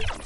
Let's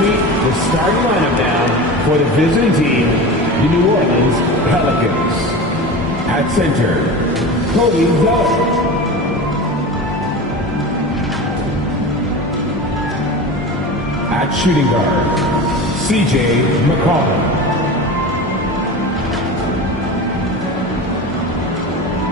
meet the starting lineup now for the visiting team, the New Orleans Pelicans. At center, Cody Zeller. At shooting guard, CJ McCollum.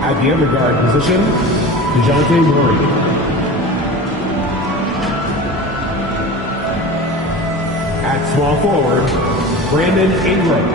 At the other guard position, DeJounte Murray. At small forward, Brandon Ingram.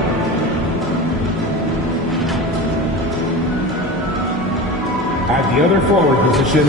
At the other forward position,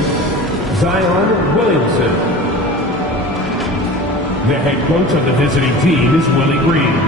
Zion Williamson. The head coach of the visiting team is Willie Green.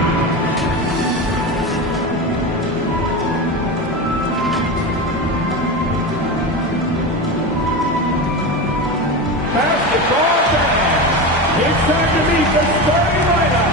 Basketball fans, it's time to meet the starting lineup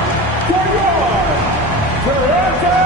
for your Toronto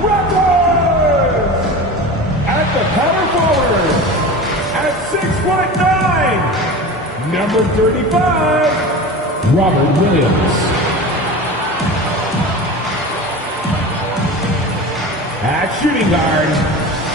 Raptors! At the power forward, at 6'9", number 35, Robert Williams. At shooting guard,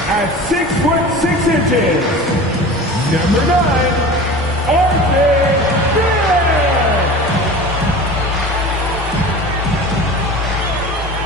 at 6'6", number 9, RJ Barrett.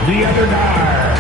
The other guard,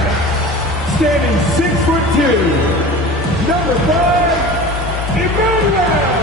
standing 6'2", number 5, Emmanuel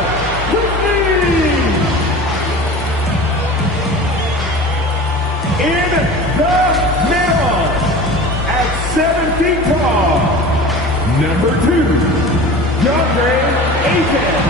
Quickly. In the middle, at 7 feet tall, number 2, DeAndre Ayton.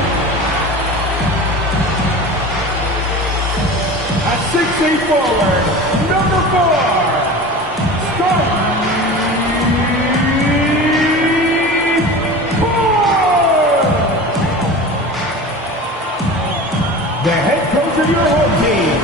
At 6'8" forward, number 4, Scott. The head coach of your home team,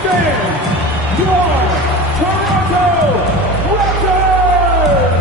fans, your Toronto Raptors!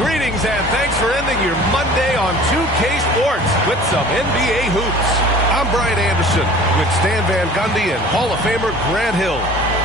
Greetings and thanks for ending your Monday on 2K Sports with some NBA hoops. I'm Brian Anderson with Stan Van Gundy and Hall of Famer Grant Hill.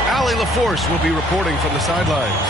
Allie LaForce will be reporting from the sidelines.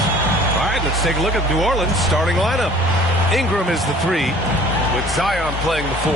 All right, let's take a look at New Orleans' starting lineup. Ingram is the 3, with Zion playing the 4.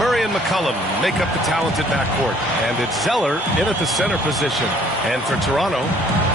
Murray and McCollum make up the talented backcourt, and it's Zeller in at the center position. And for Toronto,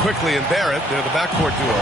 Quickly and Barrett, they're the backcourt duo.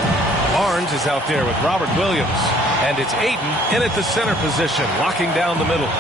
Barnes is out there with Robert Williams, and it's Ayton in at the center position, locking down the middle.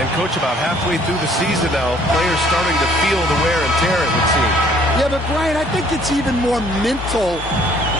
And coach, about halfway through the season now, players starting to feel the wear and tear, it would seem. Yeah, but Brian, I think it's even more mental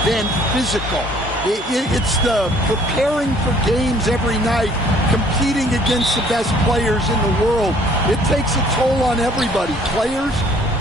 than physical. It's the preparing for games every night, competing against the best players in the world. It takes a toll on everybody, players,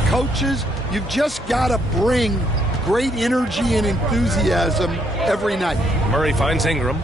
coaches. You've just got to bring great energy and enthusiasm every night. Murray finds Ingram.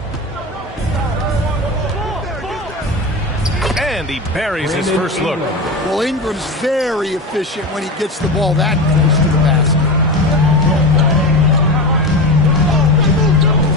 And he buries his first look. Well, Ingram's very efficient when he gets the ball that close to the basket.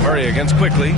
Murray against Quickly.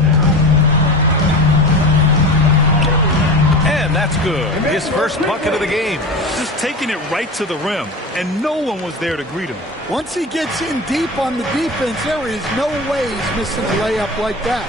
And that's good. His first bucket of the game. Just taking it right to the rim, and no one was there to greet him. Once he gets in deep on the defense, there is no way he's missing a layup like that.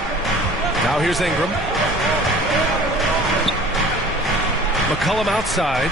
Now here's Ingram. McCollum outside.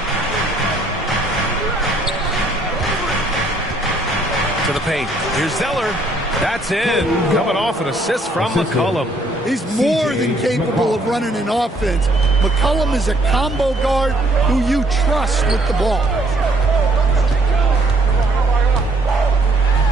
To the paint. Here's Zeller. That's in. Coming off an assist from McCollum. He's more than capable of running an offense. McCollum is a combo guard who you trust with the ball.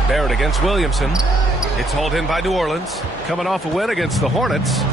Barrett against Williamson. It's hauled in by New Orleans. Coming off a win against the Hornets.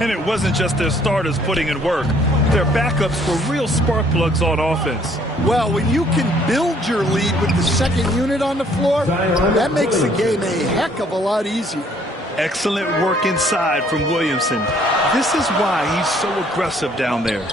And it wasn't just their starters putting in work. Their backups were real spark plugs on offense. Well, when you can build your lead with the second unit on the floor, that makes the game a heck of a lot easier. Excellent work inside from Williamson. This is why he's so aggressive down there.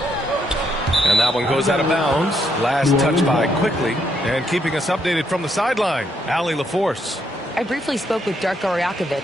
And that one goes out of bounds. Last touch by Quickly. And keeping us updated from the sideline, Allie LaForce. I briefly spoke with Darko Rajakovic.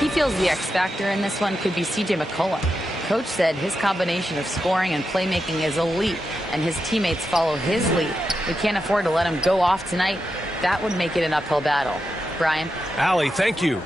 He feels the X factor in this one could be CJ McCollum. Coach said his combination of scoring and playmaking is elite, and his teammates follow his lead. We can't afford to let him go off tonight. That would make it an uphill battle. Brian? Allie, thank you.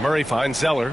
Murray finds Zeller.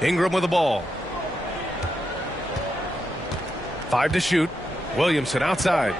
Ingram with the ball. 5 to shoot. Williamson outside.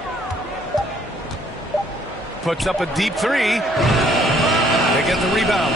Puts up a deep 3. They get the rebound.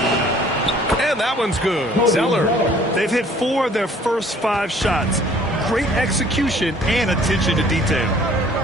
And that one's good. Zeller. They've hit 4 of their first 5 shots. Great execution and attention to detail.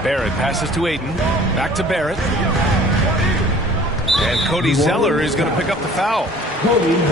Barrett passes to Ayton. Back to Barrett. And Cody Zeller is going to pick up the foul.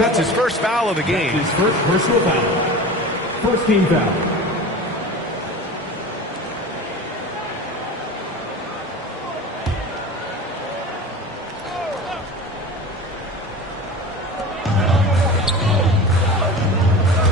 That's his first foul of the game. His first personal foul. First team foul.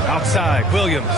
Outside, Williams.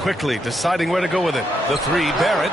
Quickly deciding where to go with it. The 3, Barrett.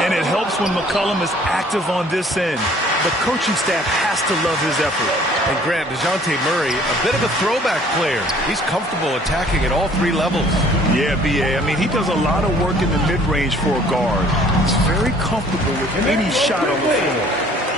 And it helps when McCollum is active on this end. The coaching staff has to love his effort. And Grant, DeJounte Murray, a bit of a throwback player. He's comfortable attacking at all 3 levels. Yeah, B.A. I mean, he does a lot of work in the mid-range for a guard. He's very comfortable with any shot on the floor.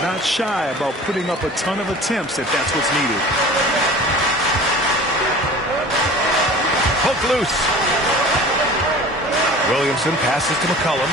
Not shy about putting up a ton of attempts if that's what's needed. Hook loose. Williamson passes to McCollum.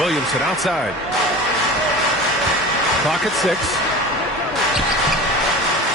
Williamson outside. Clock at 6.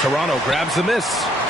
Toronto grabs the miss.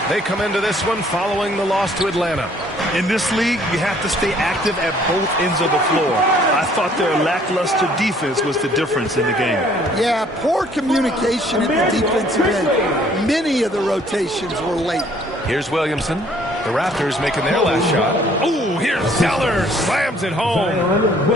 They come into this one following the loss to Atlanta. In this league, you have to stay active at both ends of the floor. I thought their lackluster defense was the difference in the game. Yeah, poor communication at the defensive end. Many of the rotations were late. Here's Williamson. The Raptors making their last shot. Oh, here's Zeller. Slams it home.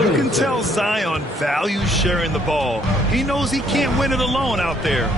You can tell Zion values sharing the ball. He knows he can't win it alone out there.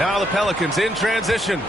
Now the Pelicans in transition.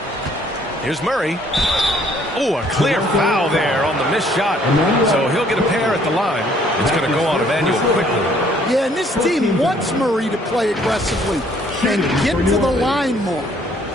Here's Murray. Oh, a clear foul there on the missed shot. So he'll get a pair at the line. It's going to go on Emmanuel quickly. Yeah, and this team wants Murray to play aggressively and get to the line more.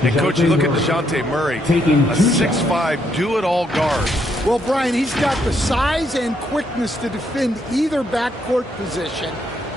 And, Coach, you look at DeJounte Murray, a 6'5", do-it-all guard. Well, Brian, he's got the size and quickness to defend either backcourt position.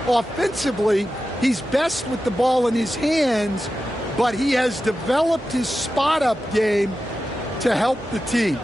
Offensively, he's best with the ball in his hands, but he has developed his spot-up game to help the team.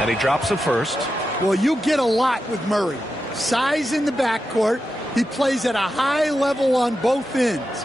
And he drops the first. Well, you get a lot with Murray. Size in the backcourt. He plays at a high level on both ends.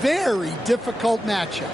Very difficult matchup.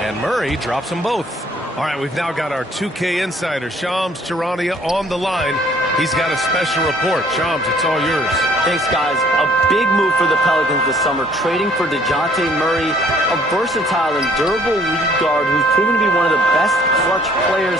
And Murray drops them both. All right, we've now got our 2K insider, Shams Charania, on the line. He's got a special report. Shams, it's all yours. Thanks, guys. A big move for the Pelicans this summer, trading for DeJounte Murray, a versatile and durable lead guard who's proven to be one of the best clutch players.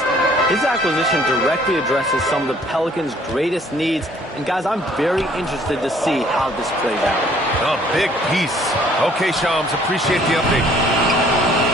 His acquisition directly addresses some of the Pelicans' greatest needs. And, guys, I'm very interested to see how this plays out. A big piece. Okay, Shams, appreciate the update.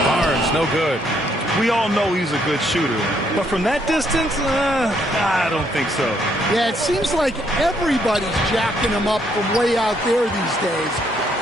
Barnes, no good. We all know he's a good shooter, but from that distance, I don't think so. Yeah, it seems like everybody's jacking him up from way out there these days.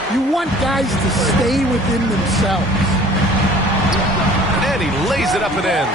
You want guys to stay within themselves. And he lays it up and in.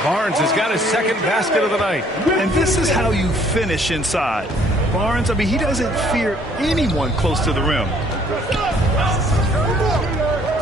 Barnes has got his second basket of the night. And this is how you finish inside. Barnes, I mean, he doesn't fear anyone close to the rim.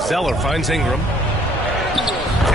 Zeller finds Ingram.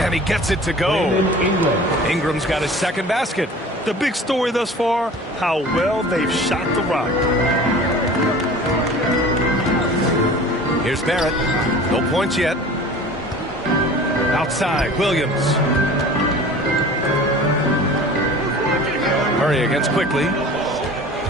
And he gets it to go. Ingram's got his second basket. The big story thus far, how well they've shot the rock. Here's Barrett. No points yet. Outside, Williams. Murray against quickly.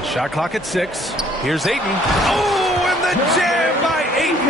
Shot clock at 6. Here's Ayton. Oh, and the jam by Ayton.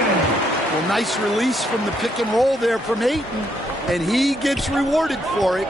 Well, nice release from the pick and roll there from Ayton, and he gets rewarded for it.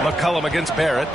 McCollum against Barrett.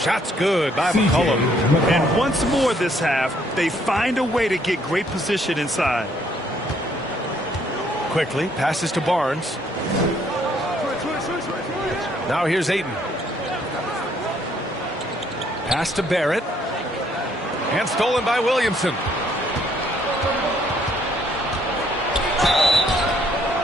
Shot's good by McCollum. And once more this half, they find a way to get great position inside. Quickly passes to Barnes. Now here's Ayton. Pass to Barrett. And stolen by Williamson.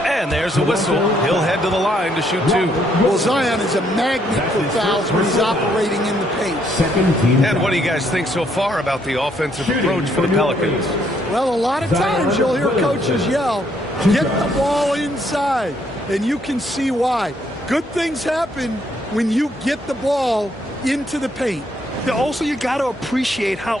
And there's a whistle. He'll head to the line to shoot 2. Well, Zion is a magnet for fouls when he's operating in the paint. And what do you guys think so far about the offensive approach for the Pelicans? Well, a lot of times you'll hear coaches yell, get the ball inside, and you can see why. Good things happen when you get the ball into the paint. Also, you got to appreciate how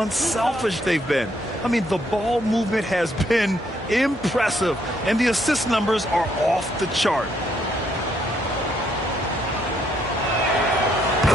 unselfish they've been. I mean, the ball movement has been impressive, and the assist numbers are off the chart.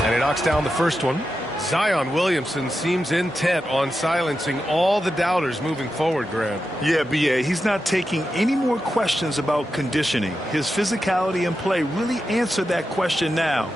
And he knocks down the first one. Zion Williamson seems intent on silencing all the doubters moving forward, Grant. Yeah, B.A., he's not taking any more questions about conditioning. His physicality and play really answer that question now.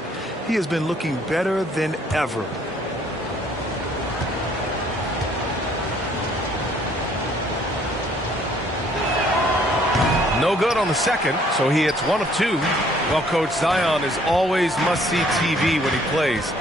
He has been looking better than ever. No good on the second, so he hits 1 of 2. Well, Coach, Zion is always must-see TV when he plays.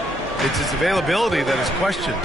It's his availability that is questioned.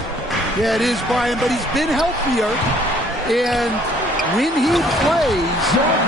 Yeah, it is, Brian, but he's been healthier. And when he plays,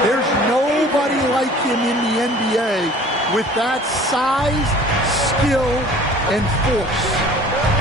there's nobody like him in the NBA with that size, skill, and force.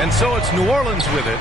And so it's New Orleans with it.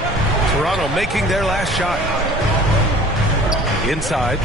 Toronto making their last shot. Inside.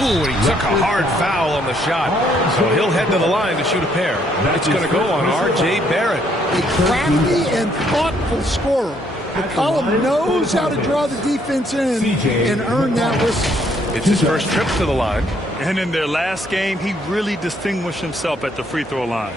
Ooh, he took a hard foul on the shot. So he'll head to the line to shoot a pair. It's going to go on R.J. Barrett. A crafty and thoughtful scorer. McCollum knows how to draw the defense in and earn that whistle. It's his first trip to the line. And in their last game, he really distinguished himself at the free throw line.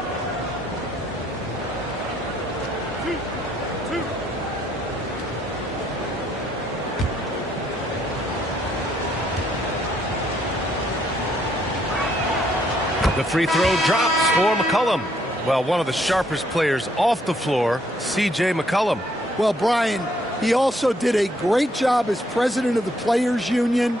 The free throw drops for McCollum. Well, one of the sharpest players off the floor, C.J. McCollum. Well, Brian, he also did a great job as president of the Players Union,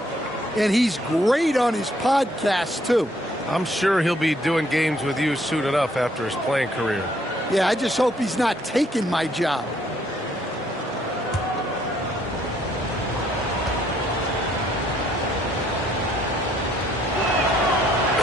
and he's great on his podcast, too. I'm sure he'll be doing games with you soon enough after his playing career. Yeah, I just hope he's not taking my job.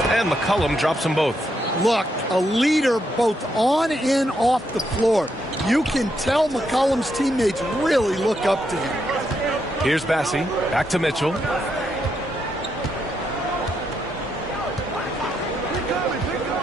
And McCollum drops them both. Look, a leader both on and off the floor. You can tell McCollum's teammates really look up to him. Here's Bassey. Back to Mitchell.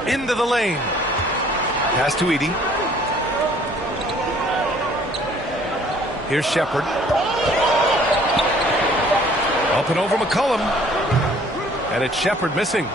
Into the lane. Pass to Edey. Here's Shepherd. Up and over McCollum. And it's Shepherd missing.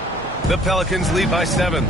The Pelicans lead by 7.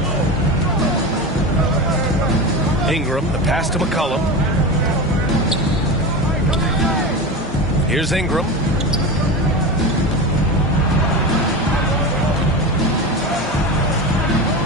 Ingram, the pass to McCollum. Here's Ingram.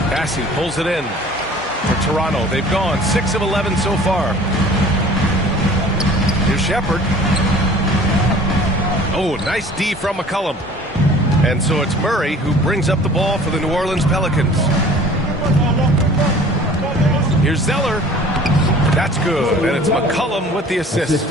Bassey pulls it in for Toronto. They've gone 6 of 11 so far. Here's Shepherd. Oh, nice D from McCollum. And so it's Murray who brings up the ball for the New Orleans Pelicans. Here's Zeller. That's good. And it's McCollum with the assist.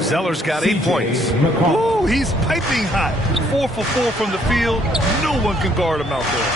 Zeller's got 8 points. Ooh, he's piping hot. 4 for 4 from the field. No one can guard him out there.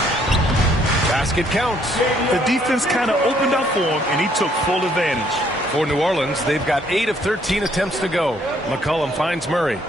Basket counts. The defense kind of opened up for him, and he took full advantage. For New Orleans, they've got 8 of 13 attempts to go. McCollum finds Murray.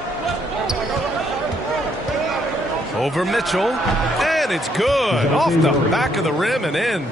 Over Mitchell, and it's good. Off the back of the rim and in.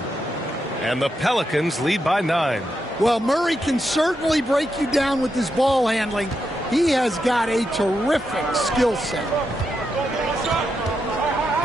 And the Pelicans lead by 9. Well, Murray can certainly break you down with his ball handling. He has got a terrific skill set.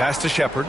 Pass to Shepard.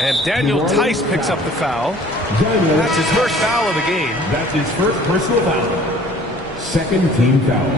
And Daniel Tice picks up the foul. That's his first foul of the game. That's his first personal foul. Second team foul.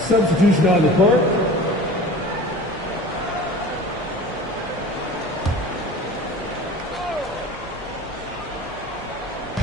Substitution on the court.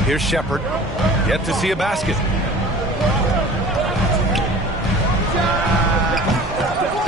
Here's Shepard. Yet to see a basket.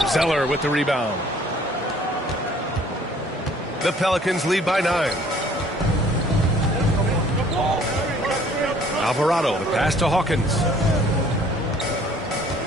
Zeller with the rebound. The Pelicans lead by 9. Alvarado, the pass to Hawkins.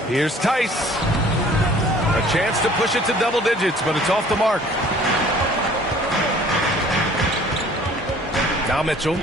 Here's Tice. A chance to push it to double digits, but it's off the mark. Now Mitchell.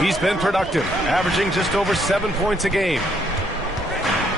He's been productive, averaging just over 7 points a game.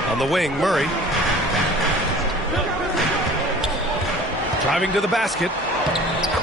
On the wing, Murray. Driving to the basket.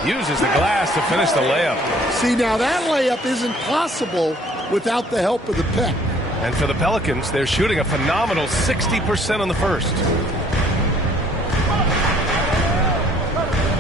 Uses the glass to finish the layup. See, now that layup isn't possible without the help of the pick. And for the Pelicans, they're shooting a phenomenal 60% on the first.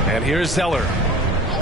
And here's Zeller.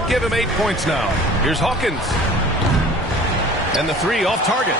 Give him 8 points now. Here's Hawkins. And the 3 off target.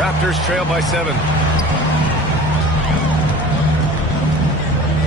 Raptors trail by 7.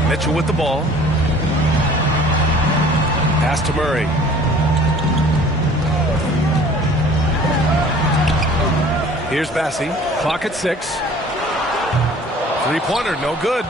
Mitchell with the ball. Pass to Murray. Here's Bassie. Clock at 6. Three-pointer, no good.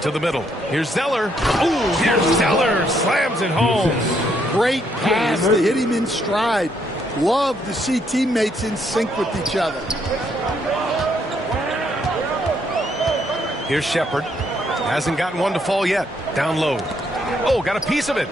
To the middle. Here's Zeller. Ooh, here's Zeller. Slams it home. Great pass to hit him in stride. Love to see teammates in sync with each other. Here's Shepard. Hasn't gotten one to fall yet. Down low. Oh, got a piece of it.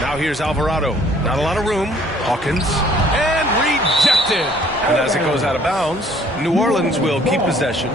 Now here's Alvarado. Not a lot of room. Hawkins. And rejected. And as it goes out of bounds, New Orleans will keep possession.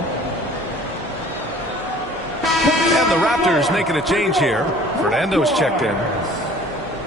And the Raptors making a change here. Fernando's checked in.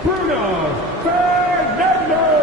Bruno Fernando.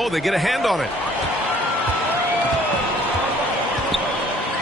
Oh, they get a hand on it.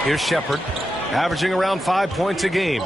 Here's Shepard, averaging around 5 points a game.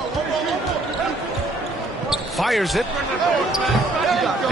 Fires it.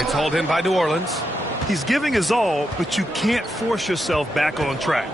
It's hauled in by New Orleans. He's giving his all, but you can't force yourself back on track.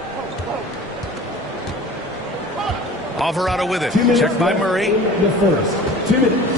Alvarado with it. Checked by Murray. The first 2 minutes.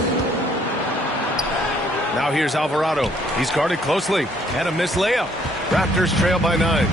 Now here's Alvarado. He's guarded closely. And a missed layup. Raptors trail by 9.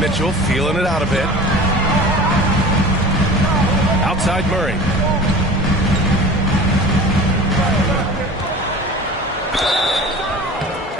Mitchell feeling it out a bit. Outside Murray.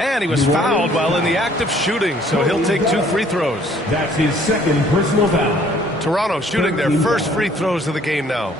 And he was fouled while in the act of shooting, so he'll take 2 free throws. That's his second personal foul. Toronto shooting their first free throws of the game now.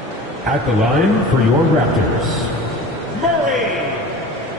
At the line for your Raptors. Murray!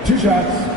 2 shots.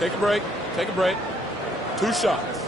Take a break. Take a break. 2 shots.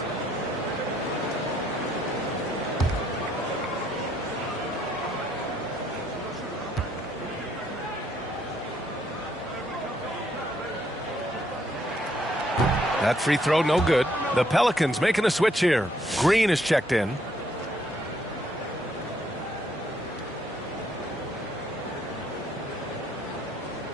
That free throw, no good. The Pelicans making a switch here. Green is checked in.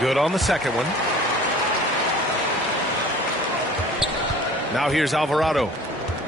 Good on the second one. Now here's Alvarado.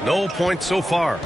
No points so far.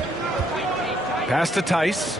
Pass to Tice.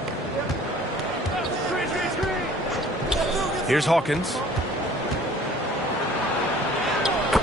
Here's Hawkins.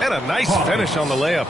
And a nice finish on the layup.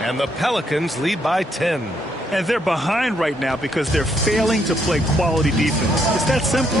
And the Pelicans lead by 10. And they're behind right now because they're failing to play quality defense. It's that simple.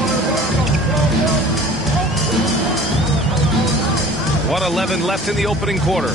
1:11 left in the opening quarter.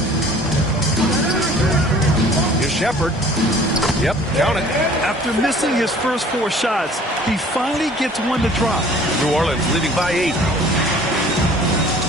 Here's Shepard. Yep, count it. After missing his first 4 shots, he finally gets one to drop. New Orleans leading by 8.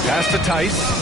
Pass to Tice.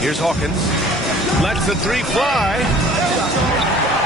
Here's Hawkins. Lets the 3 fly.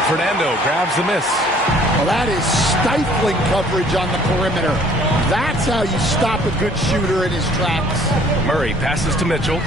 Fernando grabs the miss. Well, that is stifling coverage on the perimeter. That's how you stop a good shooter in his tracks. Murray passes to Mitchell.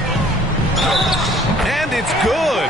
And it's good.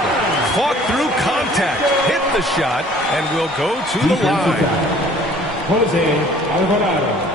Fought through contact. Hit the shot and will go to the line. Jose Alvarado.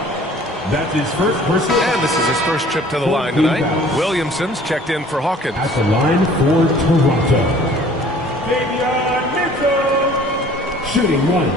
That's his first personal. And this is his first trip to the line tonight. Williamson's checked in for Hawkins. At the line for Toronto. Fabian Mitchell. Shooting 1.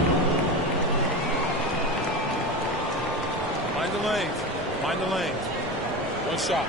Mind the lanes. Mind the lanes. One shot.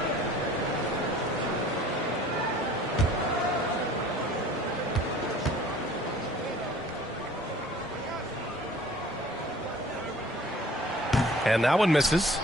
And that one misses.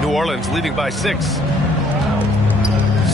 New Orleans leading by 6.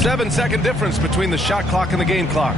7-second difference between the shot clock and the game clock.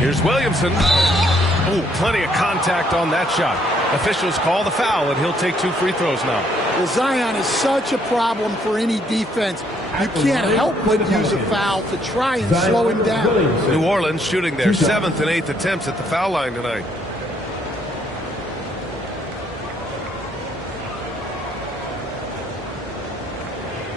Here's Williamson. Oh, plenty of contact on that shot. Officials call the foul, and he'll take 2 free throws now. Well, Zion is such a problem for any defense. You can't help but use a foul to try and slow him down. New Orleans shooting their 7th and 8th attempts at the foul line tonight.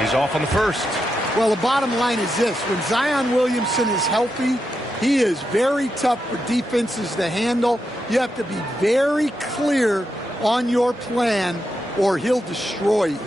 He's off on the first. Well, the bottom line is this. When Zion Williamson is healthy, he is very tough for defenses to handle. You have to be very clear on your plan or he'll destroy you.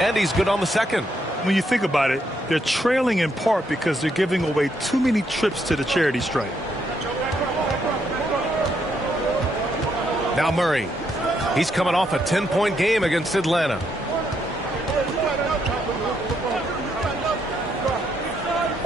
And he's good on the second. When you think about it, they're trailing in part because they're giving away too many trips to the charity stripe. Now Murray. He's coming off a 10-point game against Atlanta.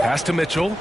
Pass to Mitchell.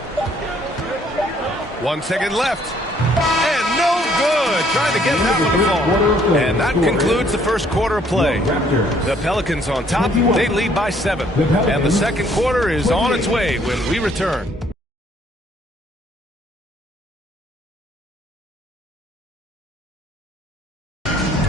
1 second left. And no good. Trying to get that one to fall. And that concludes the first quarter of play. The Pelicans on top. They lead by 7. And the second quarter is on its way when we return.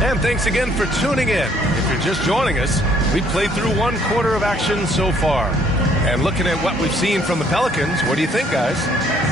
And thanks again for tuning in. If you're just joining us, we played through 1 quarter of action so far. And looking at what we've seen from the Pelicans, what do you think, guys?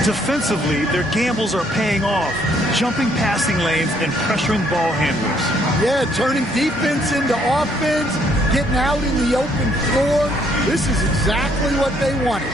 Defensively, their gambles are paying off. Jumping passing lanes and pressuring ball handlers. Yeah, turning defense into offense, getting out in the open floor. This is exactly what they wanted.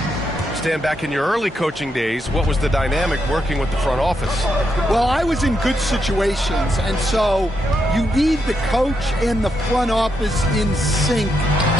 Stand back in your early coaching days, what was the dynamic working with the front office? Well, I was in good situations, and so you need the coach and the front office in sync,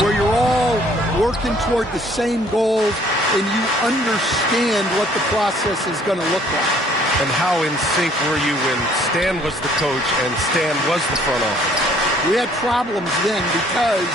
where you're all working toward the same goals and you understand what the process is going to look like. And how in sync were you when Stan was the coach and Stan was the front office? We had problems then because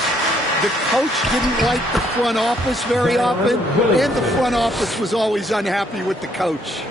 the coach didn't like the front office very often, and the front office was always unhappy with the coach.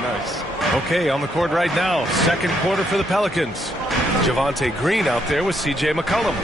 Nice. Okay, on the court right now, second quarter for the Pelicans. Javonte Green out there with C.J. McCollum.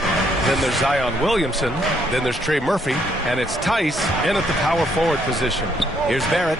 Then there's Zion Williamson. Then there's Trey Murphy. And it's Tice in at the power forward position. Here's Barrett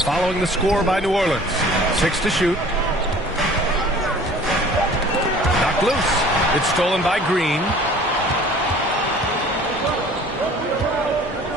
following the score by New Orleans. 6 to shoot. Knocked loose. It's stolen by Green.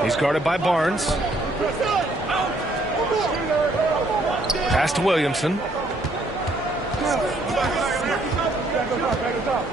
He's guarded by Barnes. Pass to Williamson.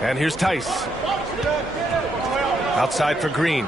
And here's Tice. Outside for Green.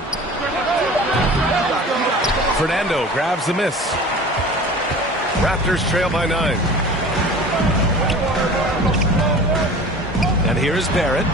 Fernando grabs the miss. Raptors trail by 9. And here's Barrett.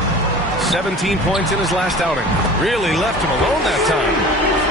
17 points in his last outing. Really left him alone that time.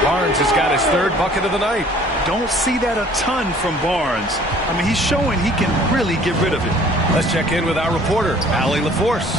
Barnes has got his 3rd bucket of the night. Don't see that a ton from Barnes. I mean, he's showing he can really get rid of it. Let's check in with our reporter, Allie LaForce.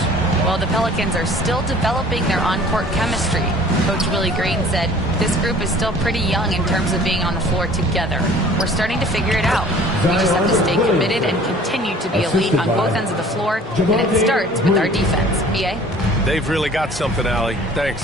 Well, the Pelicans are still developing their on-court chemistry. Coach Willie Green said this group is still pretty young in terms of being on the floor together. We're starting to figure it out. We just have to stay committed and continue to be elite on both ends of the floor, and it starts with our defense. B.A.? They've really got something, Allie. Thanks.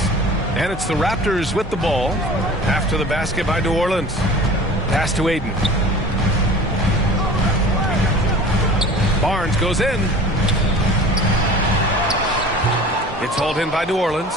And it's the Raptors with the ball after the basket by New Orleans. Pass to Aiden. Barnes goes in. It's hauled in by New Orleans.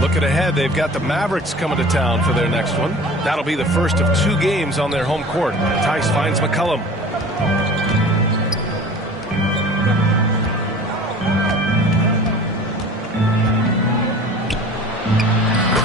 Looking ahead, they've got the Mavericks coming to town for their next one. That'll be the first of 2 games on their home court. Tice finds McCollum.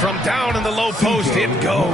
From down in the low post, it goes.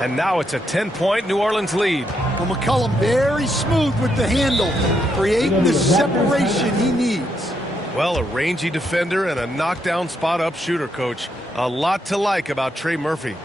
And now it's a 10-point New Orleans lead. Well, McCollum very smooth with the handle, creating the separation he needs. Well, a rangy defender and a knockdown spot-up shooter, Coach. A lot to like about Trey Murphy.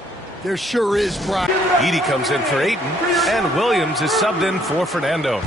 There sure is, Brock. Edey comes in for Ayton, and Williams is subbed in for Fernando.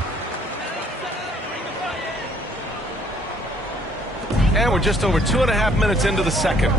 And we're just over 2.5 minutes into the second.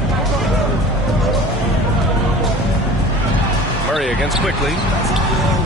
Murray against Quickly.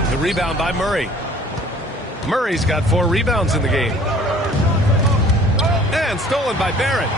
The rebound by Murray. Murray's got 4 rebounds in the game. And stolen by Barrett.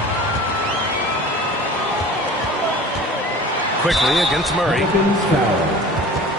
Quickly against Murray.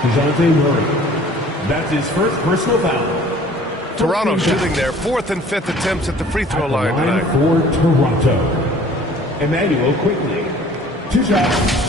DeJounte Murray. That's his first personal foul. Toronto shooting their 4th and 5th attempts at the free throw line tonight. For Toronto. Emmanuel Quickly. 2 shots.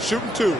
Shooting 2.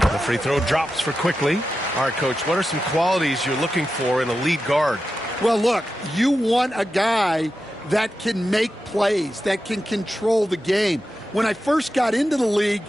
The free throw drops for Quickly. All right, Coach, what are some qualities you're looking for in a lead guard? Well, look, you want a guy that can make plays, that can control the game. When I first got into the league,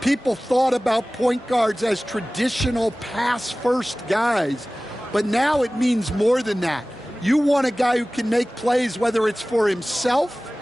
people thought about point guards as traditional pass-first guys, but now it means more than that. You want a guy who can make plays, whether it's for himself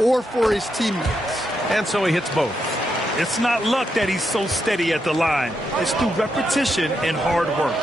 or for his teammates. And so he hits both. It's not luck that he's so steady at the line. It's through repetition and hard work.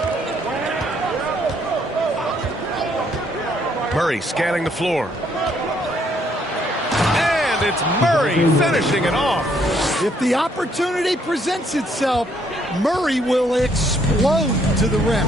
Murray scanning the floor. And it's Murray finishing it off. If the opportunity presents itself, Murray will explode to the rim.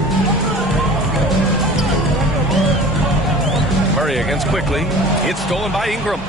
Murray against Quickly. It's stolen by Ingram.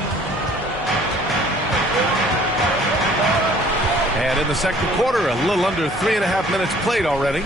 And in the second quarter, a little under 3.5 minutes played already.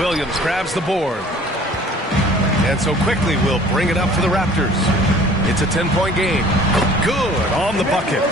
Williams grabs the board. And so Quickly will bring it up for the Raptors. It's a 10-point game. Good on the bucket.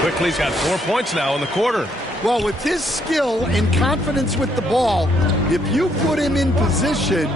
Quickly's got 4 points now in the quarter. Well, with his skill and confidence with the ball, if you put him in position,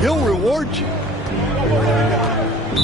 he'll reward you.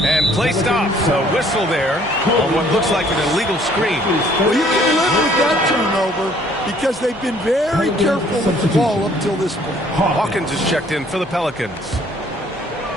And play stops. A whistle there on what looks like an illegal screen. Well, you can live with that turnover because they've been very careful with the ball up till this point. Hawkins is checked in for the Pelicans.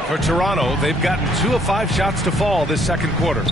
For Toronto, they've gotten 2 of 5 shots to fall this second quarter.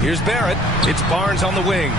Here's Barrett. It's Barnes on the wing.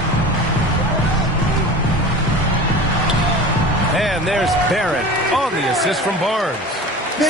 And there's Barrett on the assist from Barnes.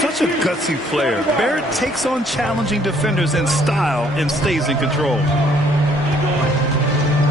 Such a gutsy player. Barrett takes on challenging defenders in style and stays in control.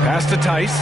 Pass to Tice.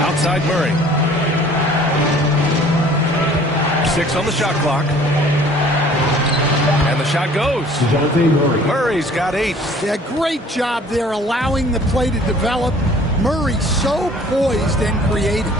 Outside Murray. 6 on the shot clock. And the shot goes. Murray's got 8. Yeah, great job there allowing the play to develop. Murray so poised and creative.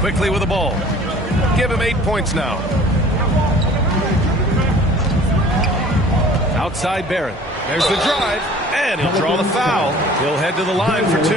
Quickly with the ball. Give him 8 points now. Outside Barrett. There's the drive, and he'll draw the foul. He'll head to the line for 2.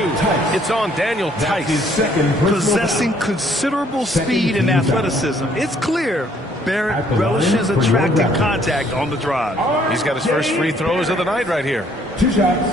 It's on Daniel Tice. Possessing considerable speed and athleticism, it's clear Barrett relishes attracting contact on the drive. He's got his first free throws of the night right here. 2 shots.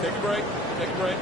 Take a break. Take a break.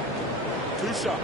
2 shots.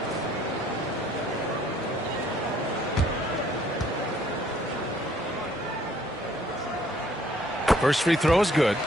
First free throw is good.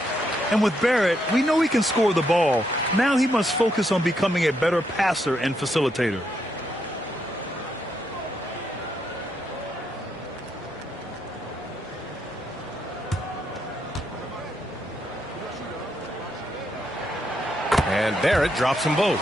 And with Barrett, we know he can score the ball. Now he must focus on becoming a better passer and facilitator. And Barrett drops them both.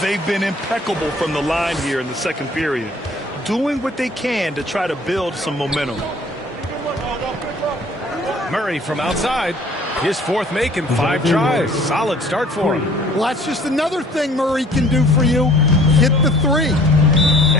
They've been impeccable from the line here in the second period, doing what they can to try to build some momentum. Murray from outside. His 4th make in 5 tries. Solid start for him. Well, that's just another thing Murray can do for you. Hit the 3.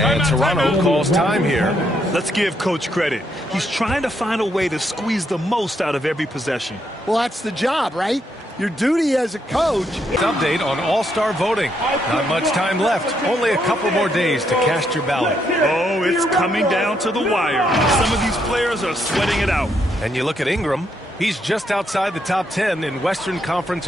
And Toronto calls time here. Let's give Coach credit. He's trying to find a way to squeeze the most out of every possession. Well, that's the job, right? Your duty as a coach. Update on All-Star voting. Not much time left. Only a couple more days to cast your ballot. Oh, it's coming down to the wire. Some of these players are sweating it out. And you look at Ingram. He's just outside the top 10 in Western Conference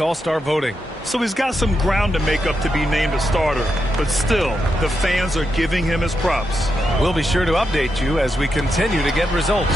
All-Star voting. So he's got some ground to make up to be named a starter. But still, the fans are giving him his props. We'll be sure to update you as we continue to get results.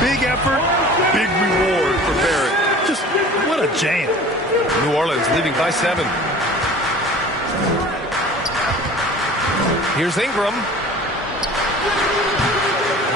Big effort, big reward for Barrett. Just what a jam. New Orleans leading by 7. Here's Ingram.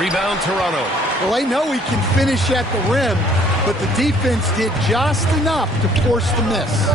Rebound Toronto. Well, they know he can finish at the rim, but the defense did just enough to force the miss.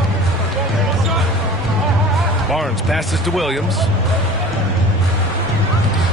Barnes passes to Williams.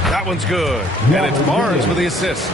That one's good. And it's Barnes with the assist.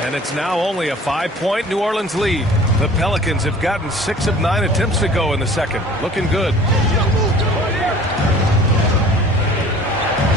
And it's now only a 5-point New Orleans lead. The Pelicans have gotten 6 of 9 attempts to go in the second. Looking good.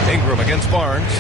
Ingram against Barnes.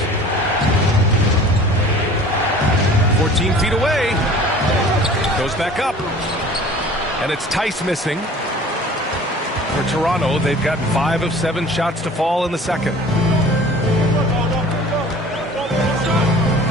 14 feet away. Goes back up. And it's Tice missing. For Toronto, they've gotten 5 of 7 shots to fall in the second.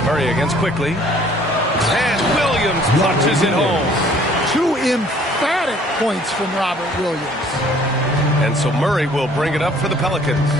Murray against Quickly. And Williams punches it home. 2 emphatic points from Robert Williams. And so Murray will bring it up for the Pelicans.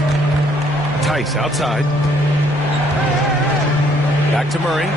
Tice outside. Back to Murray.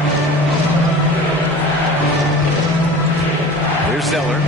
Here's Zeller.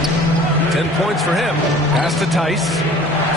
10 points for him. Pass to Tice.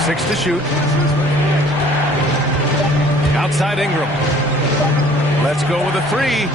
6 to shoot. Outside Ingram. Let's go with a 3.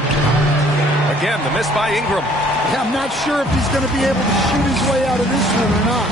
Again, the miss by Ingram. Yeah, I'm not sure if he's going to be able to shoot his way out of this one or not.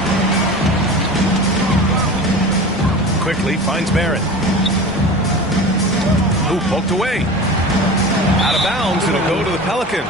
Quickly finds Barrett. Ooh, poked away. Out of bounds, it'll go to the Pelicans.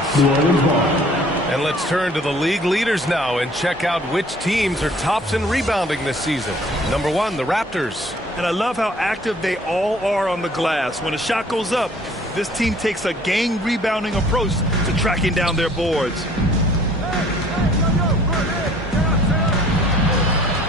And let's turn to the league leaders now and check out which teams are tops in rebounding this season. Number 1, the Raptors. And I love how active they all are on the glass. When a shot goes up, this team takes a gang rebounding approach to tracking down their boards.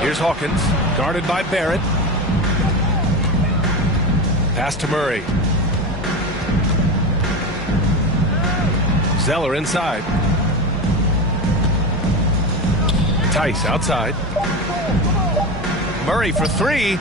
Here's Hawkins, guarded by Barrett. Pass to Murray. Zeller inside. Tice outside. Murray for 3.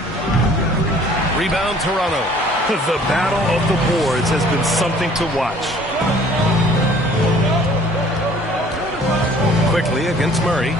Rebound Toronto. The battle of the boards has been something to watch. Quickly against Murray.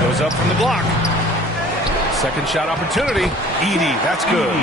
Goes up from the block. Second shot opportunity. Edey, that's good.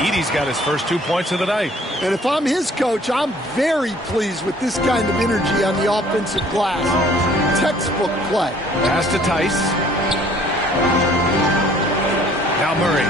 Edey's got his first 2 points of the night. And if I'm his coach, I'm very pleased with this kind of energy on the offensive glass. Textbook play. Pass to Tice. Now Murray.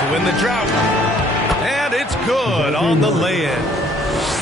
To win the drought. And it's good on the lay-in.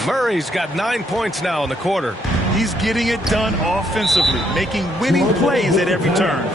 Murray's got 9 points now in the quarter. He's getting it done offensively, making winning plays at every turn.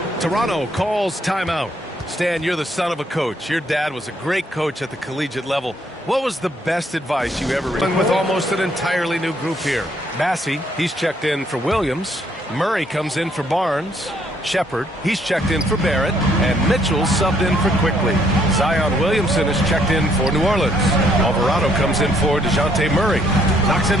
Toronto calls timeout. Stan, you're the son of a coach. Your dad was a great coach at the collegiate level. What was the best advice you ever received with almost an entirely new group here? Massey, he's checked in for Williams. Murray comes in for Barnes. Shepard, he's checked in for Barrett. And Mitchell subbed in for Quickly. Zion Williamson is checked in for New Orleans. Alvarado comes in for DeJounte Murray. Knocks it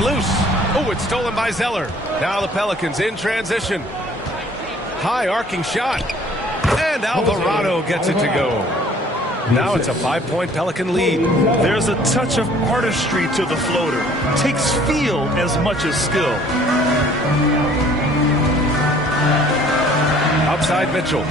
loose. Oh, it's stolen by Zeller. Now the Pelicans in transition. High arcing shot. And Alvarado gets it to go. Now it's a 5-point Pelican lead. There's a touch of artistry to the floater. Takes feel as much as skill. Outside Mitchell.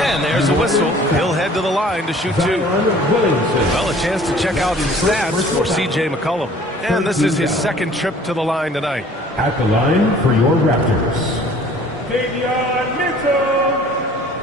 And there's a whistle. He'll head to the line to shoot 2. Well, a chance to check out his stats for C.J. McCollum. And this is his second trip to the line tonight. At the line for your Raptors.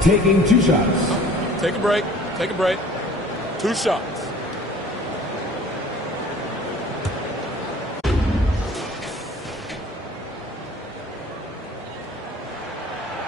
Taking 2 shots. Take a break. Take a break. 2 shots.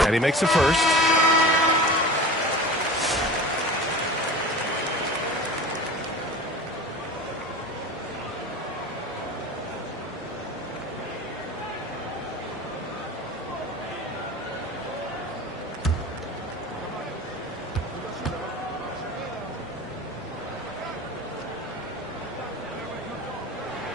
And he makes the first.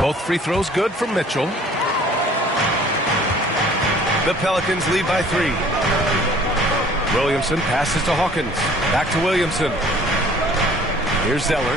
Both free throws good from Mitchell. The Pelicans lead by 3. Williamson passes to Hawkins. Back to Williamson. Here's Zeller.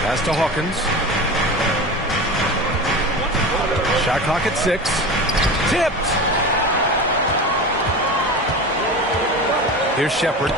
Pass to Hawkins. Shot clock at 6. Tipped. Here's Shepard.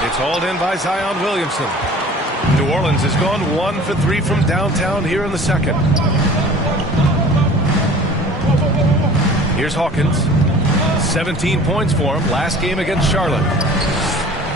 It's hauled in by Zion Williamson. New Orleans has gone 1 for 3 from downtown here in the second. Here's Hawkins. 17 points for him last game against Charlotte.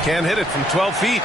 Can't hit it from 12 feet.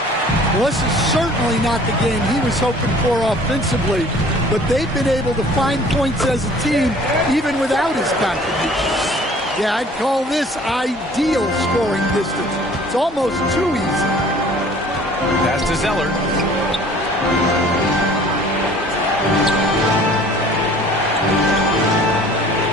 Well, this is certainly not the game he was hoping for offensively, but they've been able to find points as a team even without his contributions. Yeah, I'd call this ideal scoring distance. It's almost too easy. Pass to Zeller.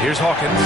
Here's Hawkins.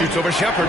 Shoots over Shepard.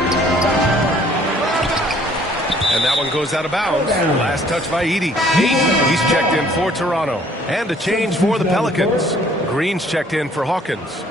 And that one goes out of bounds. Last touch by Edey. He's checked in for Toronto. And a change for the Pelicans. Green's checked in for Hawkins.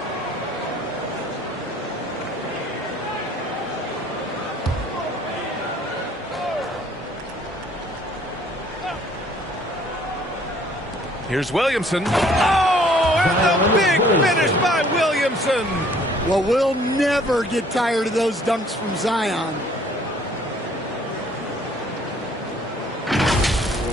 Here's Williamson. Oh, and the big finish by Williamson. Well, we'll never get tired of those dunks from Zion.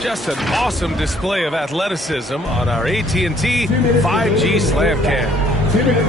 Just an awesome display of athleticism on our AT&T 5G Slam Cam. 2 minutes.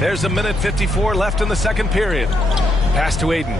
There's a minute 54 left in the second period. Pass to Aiden.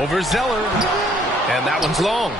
Over Zeller. And that one's long.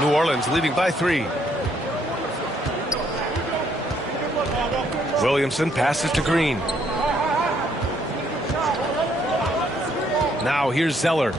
New Orleans leading by 3. Williamson passes to Green. Now here's Zeller.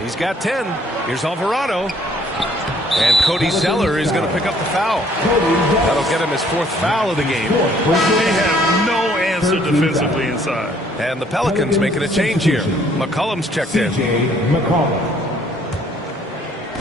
He's got 10. Here's Alvarado. And Cody Zeller is going to pick up the foul. That'll get him his 4th foul of the game. They have no answer defensively inside. And the Pelicans making a change here. McCollum's checked in.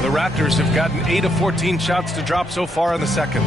The Raptors have gotten 8 of 14 shots to drop so far in the second.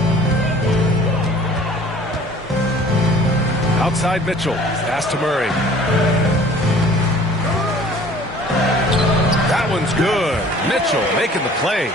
Outside Mitchell. Pass to Murray. That one's good. Mitchell making the play.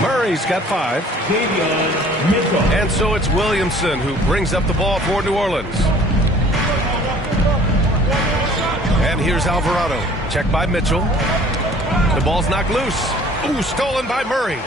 Murray's got 5. And so it's Williamson who brings up the ball for New Orleans. And here's Alvarado. Checked by Mitchell. The ball's knocked loose. Ooh, stolen by Murray.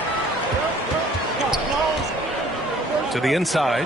To the inside.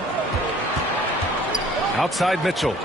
Outside Mitchell.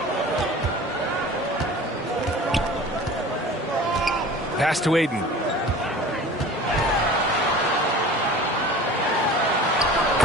Pass to Aiden.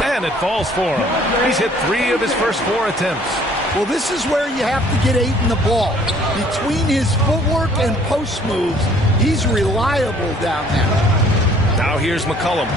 And it falls for him. He's hit 3 of his first 4 attempts. Well, this is where you have to get Aiden the ball. Between his footwork and post moves, he's reliable down there. Now here's McCollum.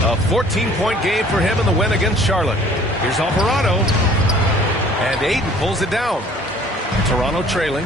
A 14-point game for him in the win against Charlotte. Here's Alvarado. And Aiden pulls it down. Toronto trailing.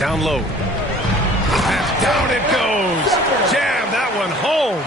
Down low. And down it goes. Jam that one home.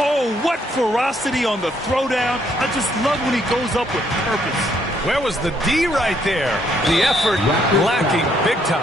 Oh, what ferocity on the throwdown. I just love when he goes up with purpose. Where was the D right there? The effort lacking big time.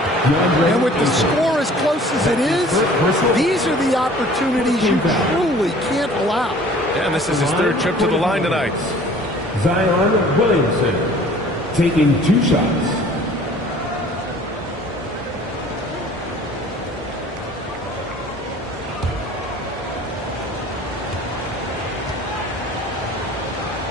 And with the score as close as it is, these are the opportunities you truly can't allow. And this is his 3rd trip to the line tonight. Zion Williamson taking 2 shots.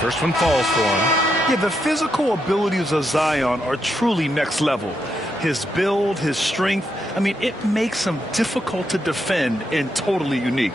First one falls for him. Yeah, the physical abilities of Zion are truly next level. His build, his strength, I mean, it makes him difficult to defend and totally unique.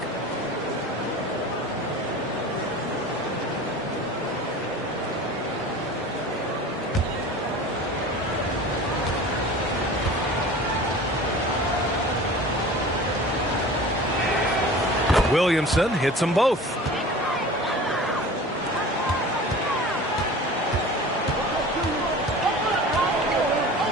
Williamson hits them both.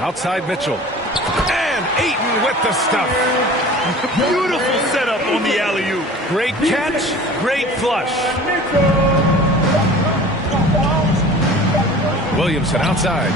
Outside Mitchell. And Ayton with the stuff. Beautiful setup on the alley-oop. Great catch, great flush. Williamson outside.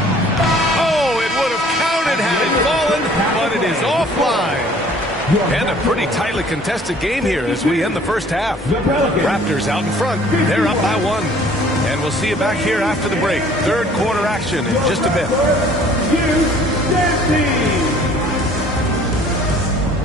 Oh, it would have counted had it fallen, but it is offline. And a pretty tightly contested game here as we end the first half. Raptors out in front. They're up by 1. And we'll see you back here after the break. 3rd quarter action in just a bit.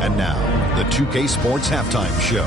And now, the 2K Sports Halftime Show.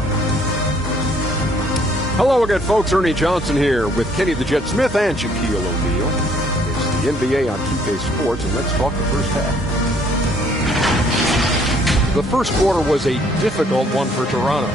Hello again, folks. Ernie Johnson here with Kenny the Jet Smith and Shaquille O'Neal. It's the NBA on 2K Sports, and let's talk the first half. The first quarter was a difficult one for Toronto.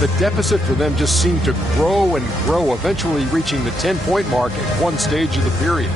The deficit for them just seemed to grow and grow, eventually reaching the 10-point mark at one stage of the period.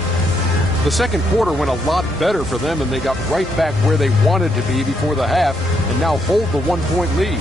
The second quarter went a lot better for them, and they got right back where they wanted to be before the half and now hold the 1-point lead.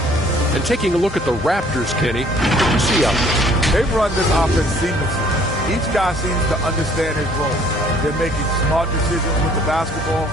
And taking a look at the Raptors, Kenny, what do you see out there? They've run this offense seamlessly. Each guy seems to understand his role. They're making smart decisions with the basketball,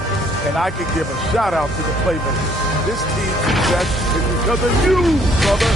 and I can give a shout-out to the playmakers. This team's success is because of you, brother.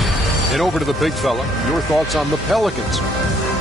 And over to the big fella, your thoughts on the Pelicans.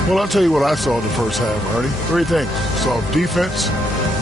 Well, I'll tell you what I saw in the first half, Ernie. 3 things. Soft defense,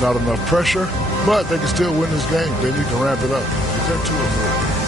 not enough pressure, but they can still win this game. They need to ramp it up. Is that 2 or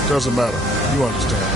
3? Doesn't matter. You understand.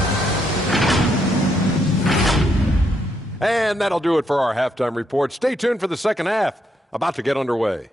And that'll do it for our halftime report. Stay tuned for the second half, about to get underway.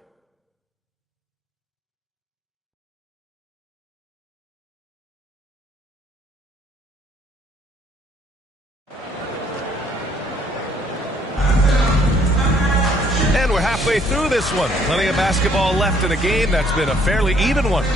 And we're halfway through this one. Plenty of basketball left in a game that's been a fairly even one.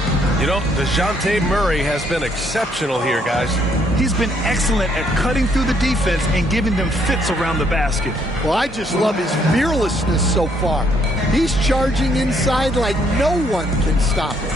You know, DeJounte Murray has been exceptional here, guys. He's been excellent at cutting through the defense and giving them fits around the basket. Well, I just love his fearlessness so far. He's charging inside like no one can stop him.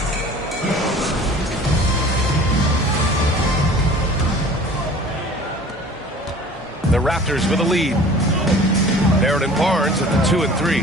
The Raptors with a lead. Barrett and Barnes at the 2 and 3.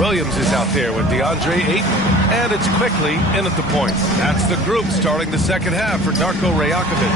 Williams is out there with DeAndre Ayton. And it's quickly in at the point. That's the group starting the second half for Darko Rajakovic.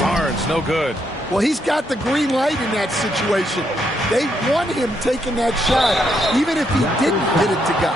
Barnes, no good. Well, he's got the green light in that situation. They want him taking that shot, even if he didn't get it to go.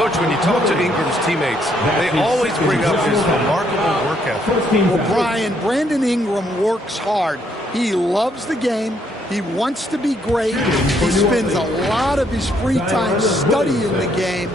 Coach, when you talk to Ingram's teammates, they always bring up his remarkable work ethic. Well, Brian, Brandon Ingram works hard. He loves the game. He wants to be great. He spends a lot of his free time studying the game.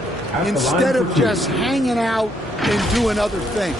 instead of just hanging out and doing other things.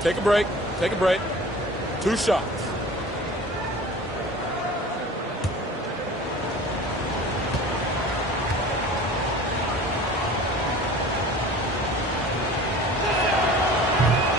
Take a break. Take a break. 2 shots.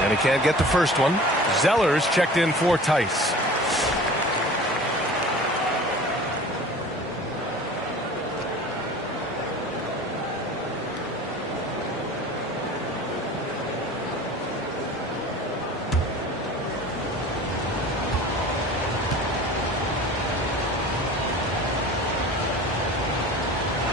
And he can't get the first one. Zeller's checked in for Tice.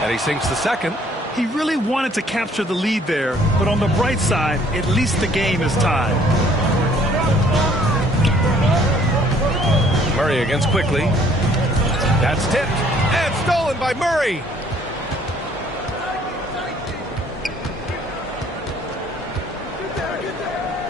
And he sinks the second. He really wanted to capture the lead there, but on the bright side, at least the game is tied. Murray against Quickly. That's tipped and stolen by Murray.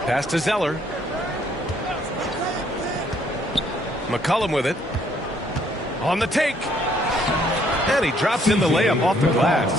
Pass to Zeller. McCollum with it. On the take. And he drops in the layup off the glass.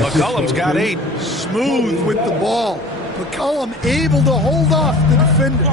McCollum's got 8. Smooth with the ball. McCollum able to hold off the defender.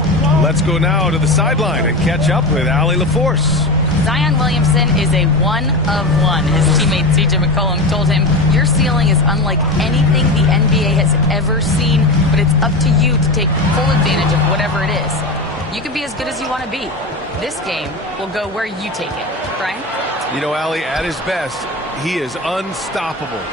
Let's go now to the sideline and catch up with Allie LaForce. Zion Williamson is a 1 of 1. His teammate CJ McCollum told him, your ceiling is unlike anything the NBA has ever seen, but it's up to you to take full advantage of whatever it is. You can be as good as you want to be. This game will go where you take it. Brian? You know, Allie, at his best, he is unstoppable.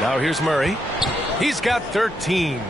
Now here's Murray. He's got 13.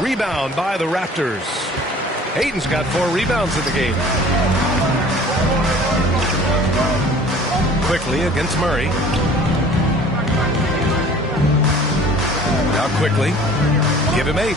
Rebound by the Raptors. Hayden's got 4 rebounds in the game. Quickly against Murray. Now Quickly. Give him 8.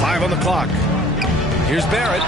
5 on the clock. Here's Barrett.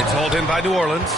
It's hauled in by New Orleans.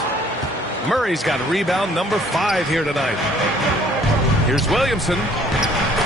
Murray's got rebound number 5 here tonight. Here's Williamson.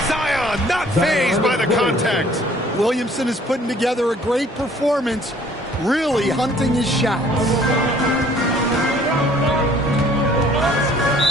Zion not fazed by the contact. Williamson is putting together a great performance, really hunting his shots.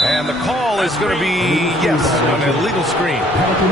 And the call is going to be, yes, an illegal screen.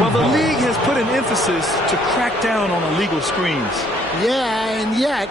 Well, the league has put an emphasis to crack down on illegal screens. Yeah, and yet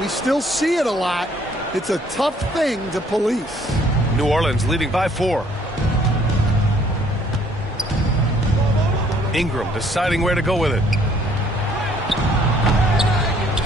we still see it a lot. It's a tough thing to police. New Orleans leading by 4. Ingram deciding where to go with it.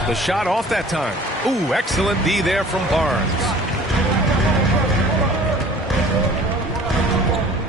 The shot off that time. Ooh, excellent D there from Barnes.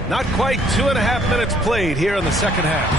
Not quite 2.5 minutes played here in the second half.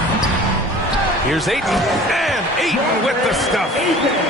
Here's Ayton, and Ayton with the stuff.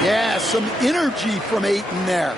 Yeah, some energy from Ayton there.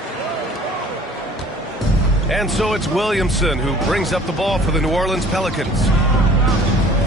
And so it's Williamson who brings up the ball for the New Orleans Pelicans.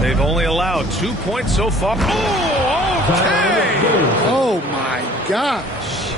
They've only allowed 2 points so far. Oh, okay! Oh, my gosh.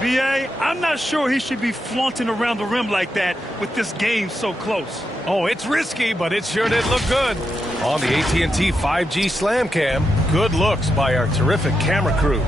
B.A., I'm not sure he should be flaunting around the rim like that with this game so close. Oh, it's risky, but it sure did look good. On the AT&T 5G Slam Cam, good looks by our terrific camera crew.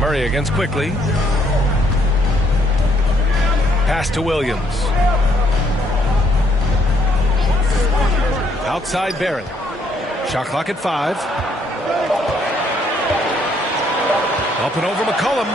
Murray against Quickly. Pass to Williams. Outside Barrett. Shot clock at 5. Up and over McCollum.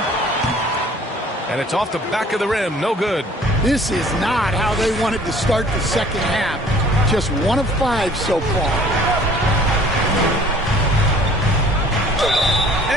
And it's off the back of the rim. No good. This is not how they wanted to start the second half. Just 1 of 5 so far.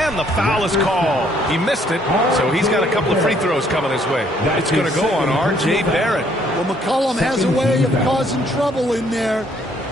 And the foul is called. He missed it, so he's got a couple of free throws coming his way. It's going to go on R.J. Barrett. Well, McCollum has a way of causing trouble in there.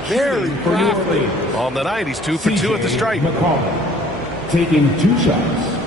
Very crafty. On the night, he's 2 for 2 at the stripe. McCollum taking 2 shots.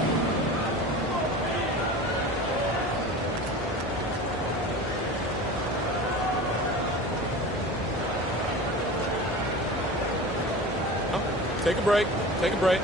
Take a break. Take a break.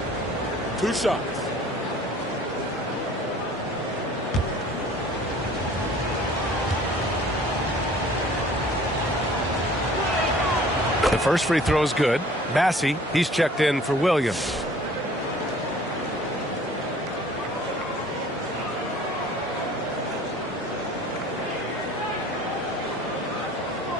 2 shots. The first free throw is good. Massey, he's checked in for Williams.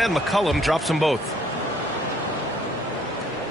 And McCollum drops them both.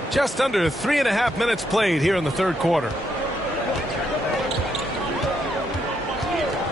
Just under 3.5 minutes played here in the third quarter.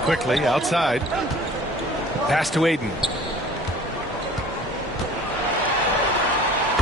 Quickly outside. Pass to Aiden.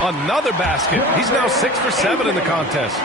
Another basket. He's now 6 for 7 in the contest.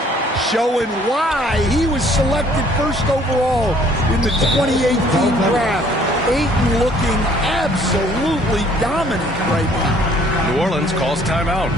Showing why he was selected first overall in the 2018 draft. Ayton looking absolutely dominant right now. New Orleans calls timeout.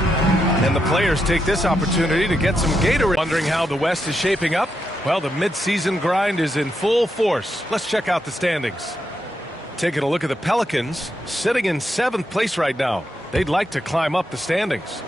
And the players take this opportunity to get some Gatorade. Wondering how the West is shaping up? Well, the midseason grind is in full force. Let's check out the standings. Taking a look at the Pelicans, sitting in 7th place right now. They'd like to climb up the standings.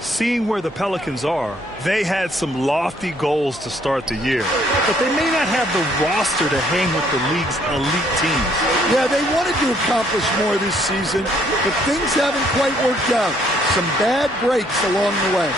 Seeing where the Pelicans are, they had some lofty goals to start the year, but they may not have the roster to hang with the league's elite teams. Yeah, they wanted to accomplish more this season, but things haven't quite worked out. Some bad breaks along the way.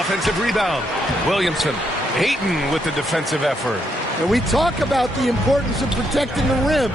Offensive rebound. Williamson. Ayton with the defensive effort. And we talk about the importance of protecting the rim.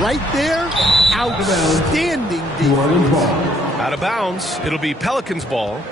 Right there, outstanding defense. Out of bounds. It'll be Pelicans ball.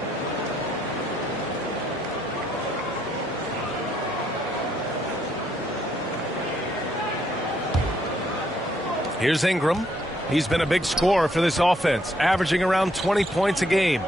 Here's Ingram. He's been a big scorer for this offense, averaging around 20 points a game.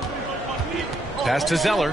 Pass to Zeller.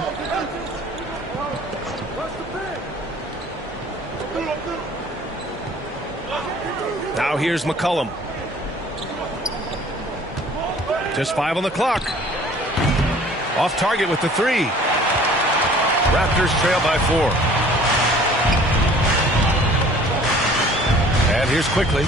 Now here's McCollum. Just 5 on the clock. Off target with the 3. Raptors trail by 4. And here's Quickly.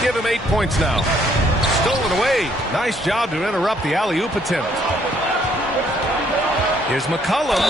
Give him 8 points now. Stolen away. Nice job to interrupt the alley-oop attempt. Here's McCollum.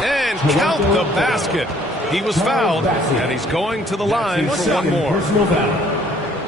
And count the basket. He was fouled, and he's going to the line for one more.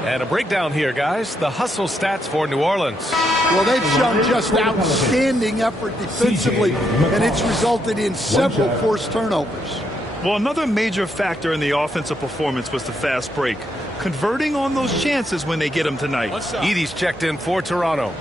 And a breakdown here, guys. The hustle stats for New Orleans. Well, they've shown just outstanding effort defensively, and it's resulted in several forced turnovers. Well, another major factor in the offensive performance was the fast break. Converting on those chances when they get them tonight. Edey's checked in for Toronto.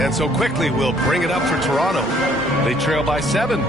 And so Quickly will bring it up for Toronto. They trail by 7.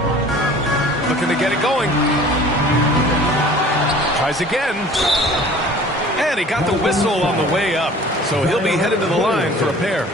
Looking to get it going. Tries again. And he got the whistle on the way up. So he'll be headed to the line for a pair.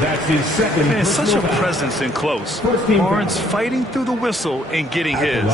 That's his second. Man, such a presence in close. Barnes fighting through the whistle and getting his.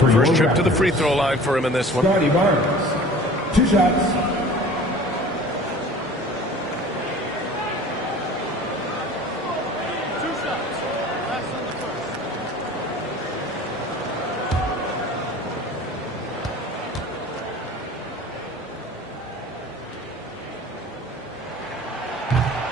First trip to the free throw line for him in this one. Scotty Barnes. 2 shots.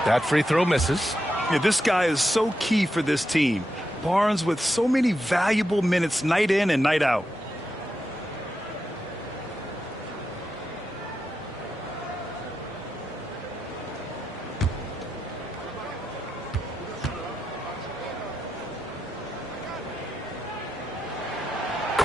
That free throw misses. Yeah, this guy is so key for this team. Barnes with so many valuable minutes night in and night out.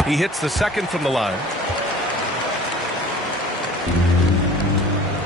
He hits the second from the line.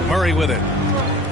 Murray with it.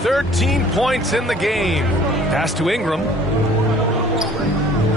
13 points in the game. Pass to Ingram.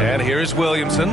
And here's Williamson.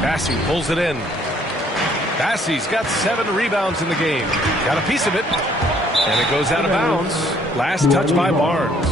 Massey pulls it in. Massey's got 7 rebounds in the game. Got a piece of it. And it goes out of bounds. Last touch by Barnes.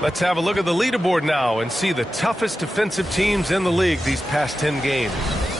Let's have a look at the leaderboard now and see the toughest defensive teams in the league these past 10 games.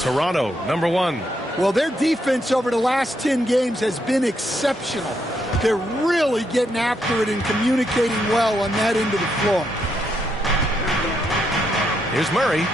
Toronto, number 1. Well, their defense over the last 10 games has been exceptional. They're really getting after it and communicating well on that end of the floor. Here's Murray.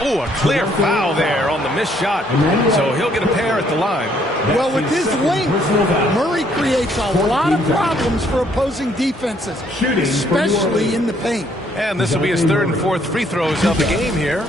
Oh, a clear foul there on the missed shot. So he'll get a pair at the line. Well, with his length, Murray creates a lot of problems for opposing defenses, especially in the paint. And this will be his third and fourth free throws of the game here.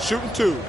Shooting two.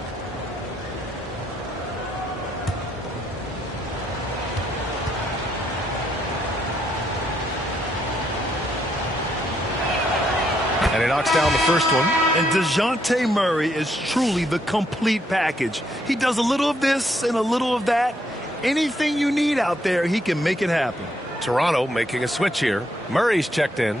And he knocks down the first one. And DeJounte Murray is truly the complete package. He does a little of this and a little of that. Anything you need out there, he can make it happen. Toronto making a switch here. Murray's checked in.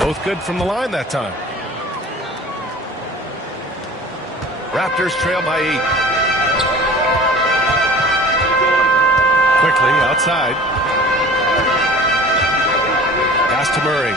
Both good from the line that time. Raptors trail by 8. Quickly outside. Pass to Murray.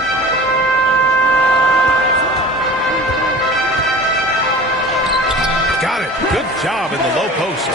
Got it. Good job in the low post.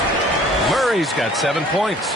Murray's got 7 points.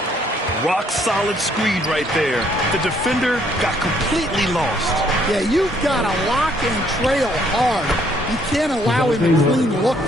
Rock solid screen right there. The defender got completely lost. Yeah, you've got to lock and trail hard. You can't allow him a clean look.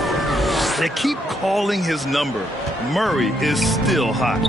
They keep calling his number. Murray is still hot.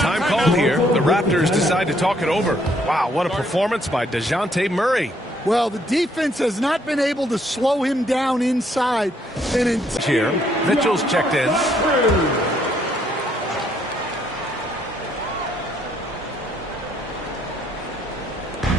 Time called here. The Raptors decide to talk it over. Wow, what a performance by DeJounte Murray. Well, the defense has not been able to slow him down inside. And here, Mitchell's checked in.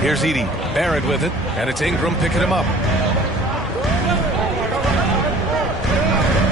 Here's Edey. Barrett with it, and it's Ingram picking him up.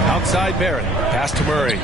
Outside Barrett. Pass to Murray.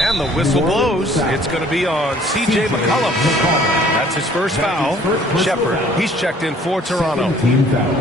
And the whistle blows. It's going to be on C.J. McCollum. That's his first foul. Shepherd, he's checked in for Toronto. Team foul.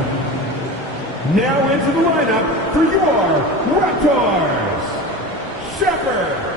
Now into the lineup for your Raptors, Shepherd.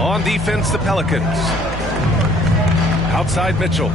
On defense, the Pelicans. Outside Mitchell.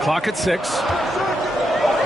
Clock at 6.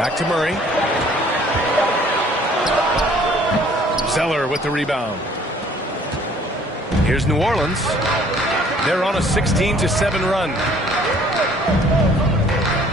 Back to Murray. Zeller with the rebound. Here's New Orleans. They're on a 16-7 run.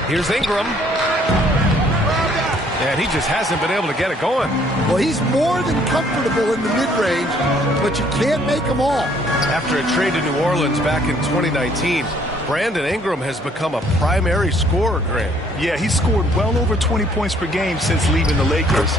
Here's Ingram. And he just hasn't been able to get it going. Well, he's more than comfortable in the mid-range, but you can't make them all. After a trade to New Orleans back in 2019, Brandon Ingram has become a primary scorer, Grant. Yeah, he scored well over 20 points per game since leaving the Lakers.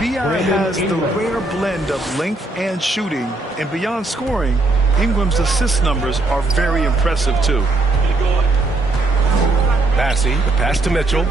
B.I. has the rare blend of length and shooting, and beyond scoring, Ingram's assist numbers are very impressive, too. Bassey, the pass to Mitchell.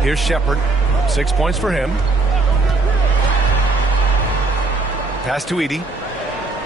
Here's Shepherd. 6 points for him. Pass to Edey.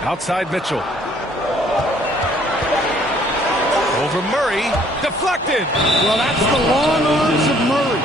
Outside Mitchell. Over Murray. Deflected. Well, that's the long arms of Murray.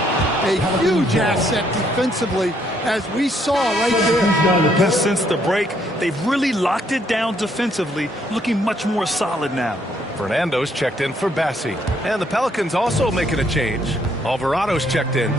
A huge asset defensively, as we saw right there. Since the break, they've really locked it down defensively, looking much more solid now. Fernando's checked in for Bassey. And the Pelicans also making a change. Alvarado's checked in.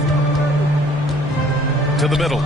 To the middle.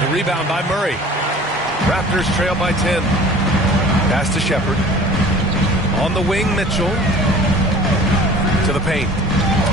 The rebound by Murray. Raptors trail by 10. Pass to Shepherd. On the wing, Mitchell. To the paint.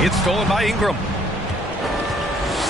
It's stolen by Ingram.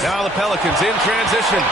Now the Pelicans in transition.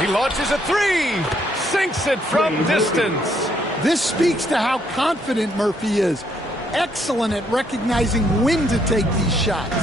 He launches a three. Sinks it from distance. This speaks to how confident Murphy is. Excellent at recognizing when to take these shots.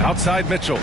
Outside Mitchell.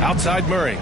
Outside Murray.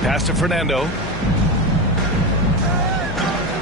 Pass to Fernando.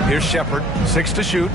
Here's Shepherd. 6 to shoot.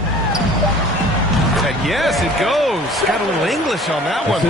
And yes, it goes. Got a little English on that one.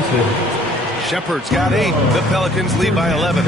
Shepard's got 8. The Pelicans lead by 11.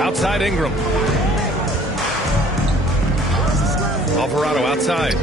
Outside Ingram. Alvarado outside.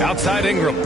Outside Ingram.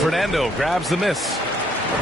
Fernando grabs the miss.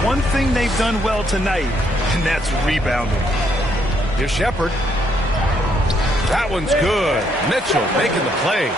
One thing they've done well tonight, and that's rebounding. Here's Shepard. That one's good. Mitchell making the play.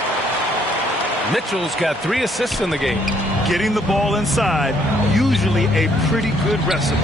Mitchell's got 3 assists in the game. Getting the ball inside, usually a pretty good recipe.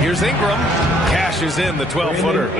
Here's Ingram. Cashes in the 12-footer.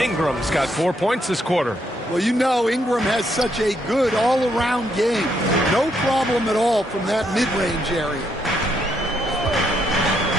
Ingram's got 4 points this quarter. Well, you know Ingram has such a good all-around game. No problem at all from that mid-range area.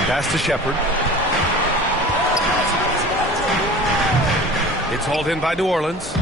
Pass to Shepard. It's hauled in by New Orleans.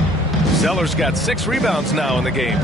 Zeller's got 6 rebounds now in the game.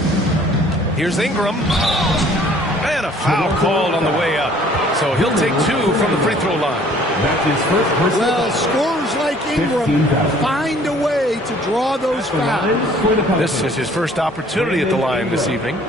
Here's Ingram. And a foul called on the way up. So he'll take 2 from the free throw line. Well, scorers like Ingram find a way to draw those fouls. This is his first opportunity at the line this evening.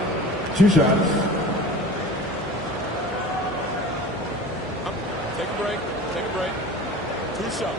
2 shots. Take a break. Take a break. 2 shots.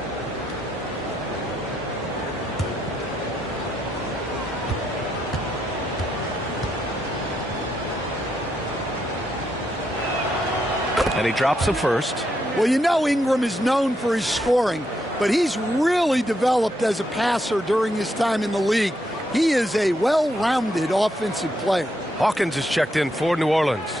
And he drops the first. Well, you know Ingram is known for his scoring, but he's really developed as a passer during his time in the league. He is a well-rounded offensive player. Hawkins is checked in for New Orleans.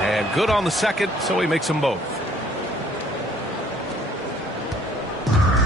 And good on the second, so he makes them both.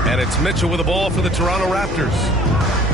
And it's Mitchell with the ball for the Toronto Raptors.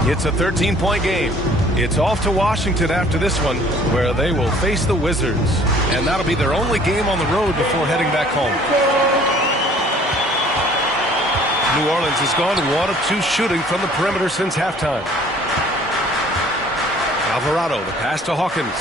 It's a 13-point game. It's off to Washington after this one, where they will face the Wizards. And that'll be their only game on the road before heading back home. New Orleans has gone 1 of 2 shooting from the perimeter since halftime. Alvarado, the pass to Hawkins.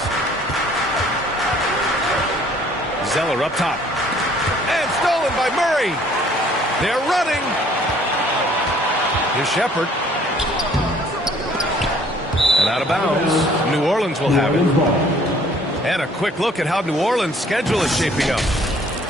Zeller up top. And stolen by Murray. They're running. Here's Shepard. And out of bounds. New Orleans will have it. And a quick look at how New Orleans' schedule is shaping up.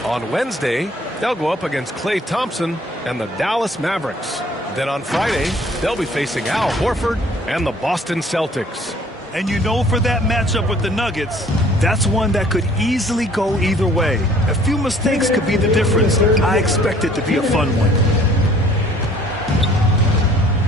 On Wednesday, they'll go up against Klay Thompson and the Dallas Mavericks. Then on Friday, they'll be facing Al Horford and the Boston Celtics. And you know, for that matchup with the Nuggets, that's one that could easily go either way. A few mistakes could be the difference. I expect it to be a fun one.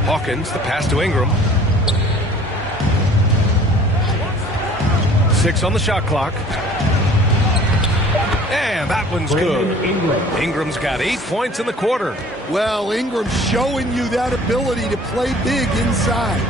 Hawkins, the pass to Ingram. 6 on the shot clock. And that one's good. Ingram's got 8 points in the quarter. Well, Ingram's showing you that ability to play big inside.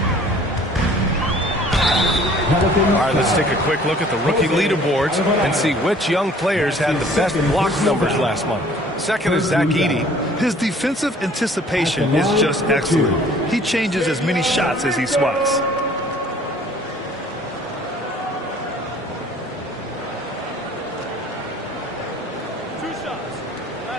All right, let's take a quick look at the rookie leaderboards and see which young players had the best block numbers last month. Second is Zach Edey. His defensive anticipation is just excellent. He changes as many shots as he swats.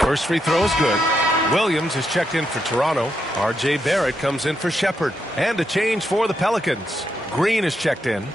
First free throw is good. Williams is checked in for Toronto. R.J. Barrett comes in for Shepard. And a change for the Pelicans. Green is checked in.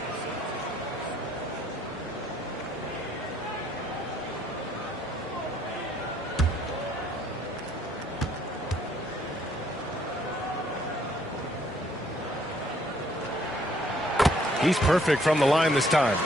He's perfect from the line this time.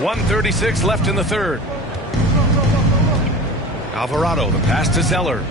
1:36 left in the third. Alvarado, the pass to Zeller.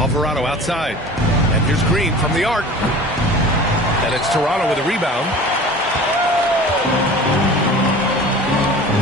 Alvarado outside. And here's Green from the arc. And it's Toronto with a rebound.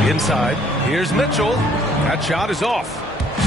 Inside. Here's Mitchell. That shot is off.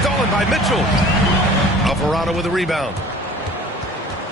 Stolen by Mitchell. Alvarado with a rebound.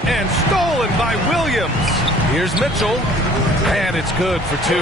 And stolen by Williams. Here's Mitchell. And it's good for 2.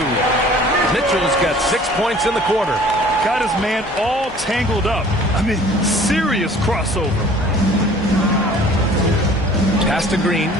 Mitchell's got 6 points in the quarter. Got his man all tangled up. I mean, serious crossover. Pass to Green.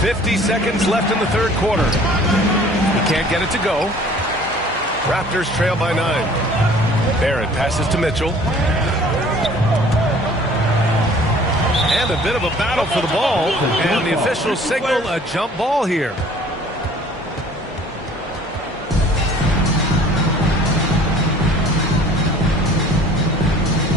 50 seconds left in the third quarter. He can't get it to go. Raptors trail by 9. Barrett passes to Mitchell. And a bit of a battle for the ball. And the officials signal a jump ball here.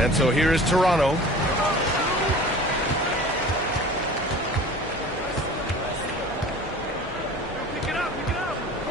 And so here is Toronto.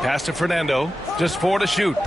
Pass to Fernando. Just 4 to shoot.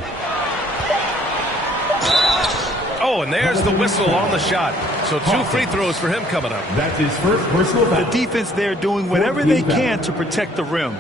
Oh, and there's the whistle on the shot. So 2 free throws for him coming up. That's his first personal foul. The defense there doing whatever they can to protect the rim.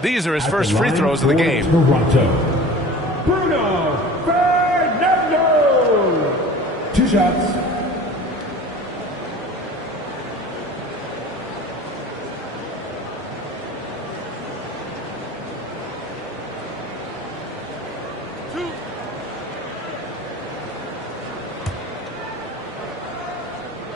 These are his first free throws of the game. Toronto. Bruno Fernando. 2 shots.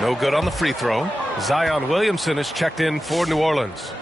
No good on the free throw. Zion Williamson is checked in for New Orleans.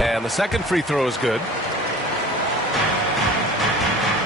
And the second free throw is good.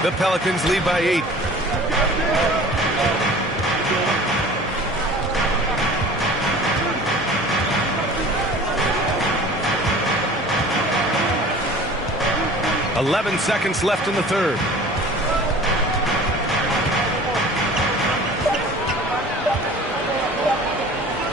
The Pelicans lead by 8. .11 seconds left in the third.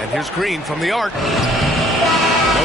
And here's Green from the arc. No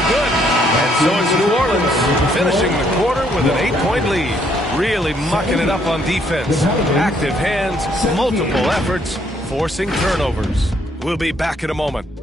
good. And so it's New Orleans finishing the quarter with an 8-point lead. Really mucking it up on defense. Active hands, multiple efforts, forcing turnovers. We'll be back in a moment.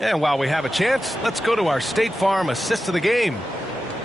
And while we have a chance, let's go to our State Farm assist of the game.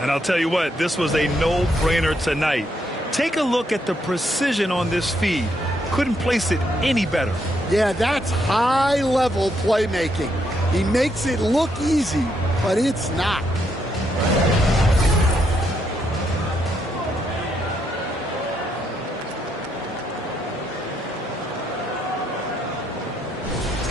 And I'll tell you what, this was a no-brainer tonight. Take a look at the precision on this feed. Couldn't place it any better. Yeah, that's high-level playmaking. He makes it look easy, but it's not.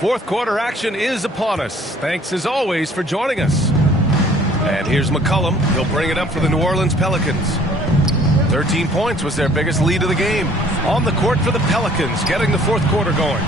Fourth quarter action is upon us. Thanks as always for joining us. And here's McCollum. He'll bring it up for the New Orleans Pelicans. 13 points was their biggest lead of the game. On the court for the Pelicans, getting the fourth quarter going.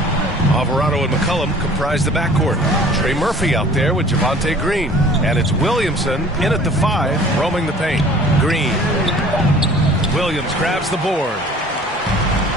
Alvarado and McCollum comprise the backcourt. Trey Murphy out there with Javonte Green. And it's Williamson in at the 5, roaming the paint. Green. Williams grabs the board.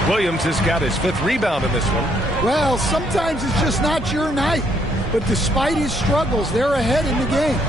Williams has got his 5th rebound in this one. Well, sometimes it's just not your night. But despite his struggles, they're ahead in the game.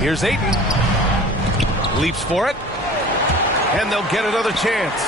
Here's Ayton. Leaps for it. And they'll get another chance.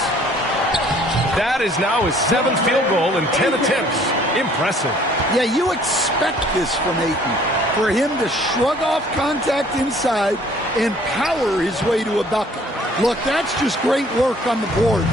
That is now his 7th field goal in 10 attempts. Impressive. Yeah, you expect this from Ayton. For him to shrug off contact inside and power his way to a bucket. Look, that's just great work on the boards.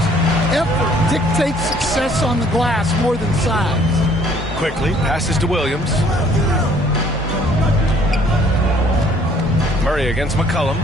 Effort dictates success on the glass more than size. Quickly passes to Williams. Murray against McCollum.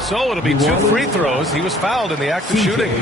So it'll be 2 free throws. He was fouled in the act of shooting.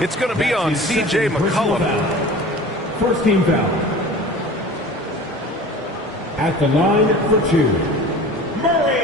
It's going to be on C.J. McCollum. First team foul. At the line for 2. Murray.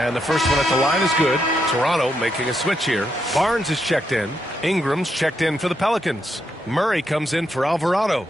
And the first one at the line is good. Toronto making a switch here. Barnes is checked in. Ingram's checked in for the Pelicans. Murray comes in for Alvarado.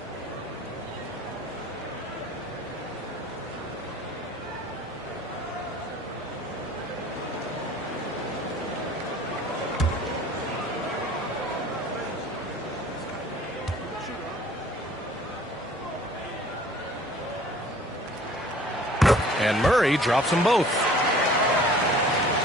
And Murray drops them both.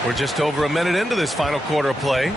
We're just over a minute into this final quarter of play.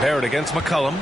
Barrett against McCollum.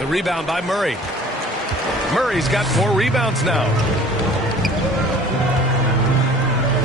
The rebound by Murray. Murray's got 4 rebounds now.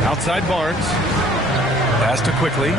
Outside Barnes. Pass to Quickly.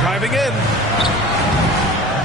Driving in.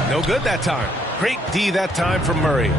No good that time. Great D that time from Murray.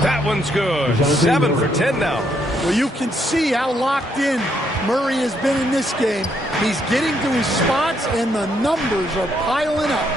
That one's good. 7 for 10 now. Well, you can see how locked in Murray has been in this game. He's getting to his spots, and the numbers are piling up.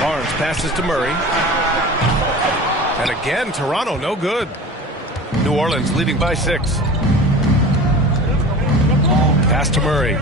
Barnes passes to Murray. And again, Toronto, no good. New Orleans leading by 6. Pass to Murray.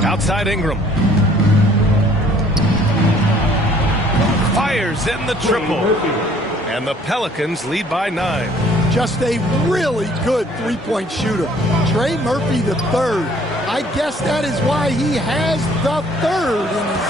Outside Ingram. Fires in the triple. And the Pelicans lead by 9. Just a really good three-point shooter. Trey Murphy the third. I guess that is why he has the third in his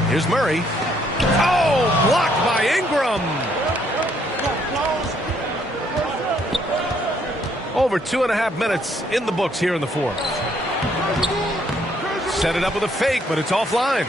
name. Here's Murray. Oh, blocked by Ingram. Over 2.5 minutes in the books here in the fourth. Set it up with a fake, but it's offline.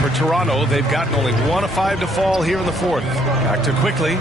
For Toronto, they've gotten only 1 of 5 to fall here in the fourth. Back to Quickly.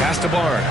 Pass to Barnes.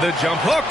The jump hook.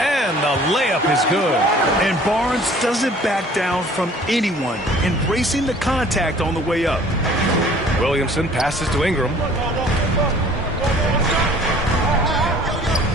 And the layup is good. And Barnes doesn't back down from anyone, embracing the contact on the way up. Williamson passes to Ingram.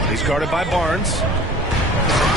He's guarded by Barnes.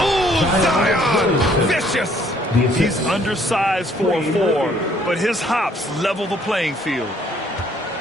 Oh, Zion! Vicious! He's undersized for a 4, but his hops level the playing field.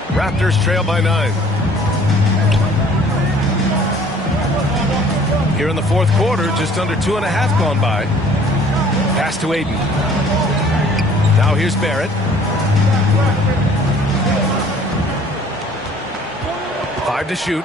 Raptors trail by 9. Here in the fourth quarter, just under 2.5 gone by. Pass to Aiden. Now here's Barrett. Five to shoot.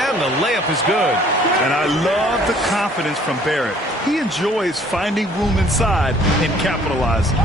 And the layup is good. And I love the confidence from Barrett. He enjoys finding room inside and capitalizing.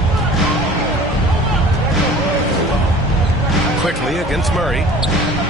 Quickly against Murray.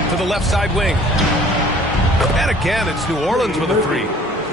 To the left side wing. And again, it's New Orleans with a 3.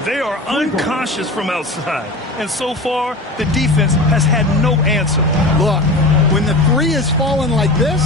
They are unconscious from outside. And so far, the defense has had no answer. Look, when the 3 is falling like this,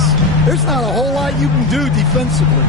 there's not a whole lot you can do defensively.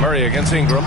Murray against Ingram.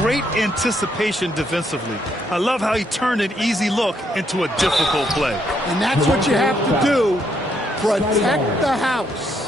Great anticipation defensively. I love how he turned an easy look into a difficult play. And that's what you have to do. Protect the house.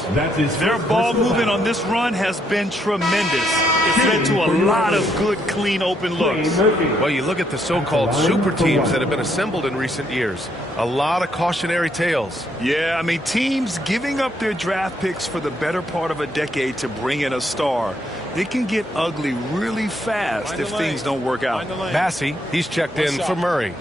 Their ball movement on this run has been tremendous. It's led to a lot of good, clean, open looks. Well, you look at the so-called super teams that have been assembled in recent years. A lot of cautionary tales. Yeah, I mean, teams giving up their draft picks for the better part of a decade to bring in a star. It can get ugly really fast if things don't work out. Massey, he's checked in for Murray.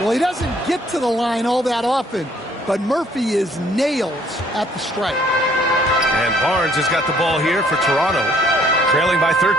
Well, he doesn't get to the line all that often, but Murphy is nails at the strike. And Barnes has got the ball here for Toronto, trailing by 13.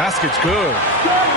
Basket's good.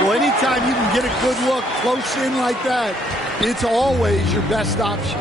Well, anytime you can get a good look close in like that, it's always your best option.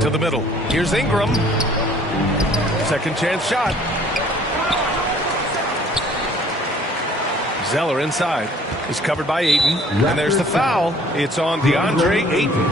To the middle. Here's Ingram. Second chance shot. Zeller inside. Is covered by Ayton. And there's the foul. It's on DeAndre Ayton.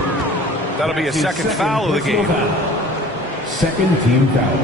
That'll be a second foul of the game. Second team foul.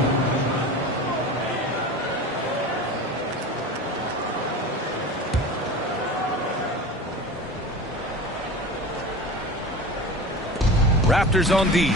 Raptors on D.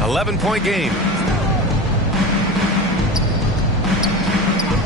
11-point game.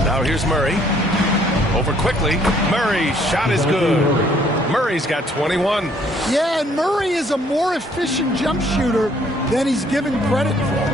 Now here's Murray. Over quickly. Murray's shot is good. Murray's got 21. Yeah, and Murray is a more efficient jump shooter than he's given credit for.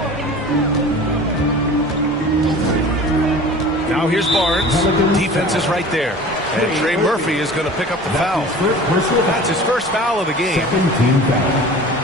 Now here's Barnes. Defense is right there. And Trey Murphy is going to pick up the foul. That's his first foul of the game. Second team foul.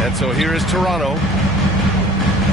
And so here is Toronto.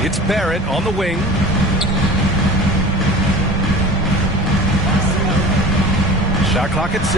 It's Barrett on the wing. Shot clock at 6.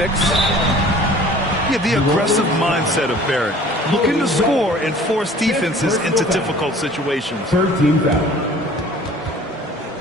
Yeah, the aggressive mindset of Barrett. Looking to score and force defenses into difficult situations. Third team foul.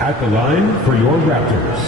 At the line for your Raptors,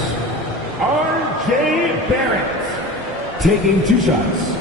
R.J. Barrett. Taking 2 shots.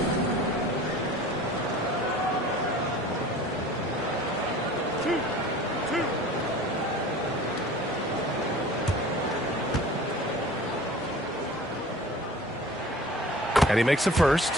And he makes the first.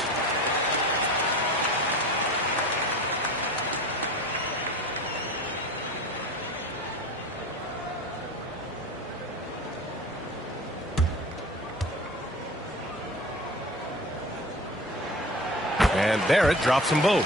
And Barrett drops them both.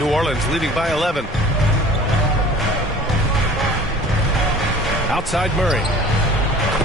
New Orleans leading by 11. Outside Murray.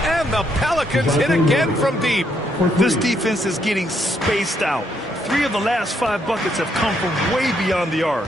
And the Pelicans hit again from deep. This defense is getting spaced out. 3 of the last 5 buckets have come from way beyond the arc.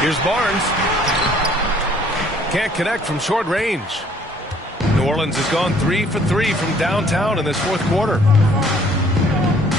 Here's Barnes. Can't connect from short range. New Orleans has gone 3 for 3 from downtown in this fourth quarter.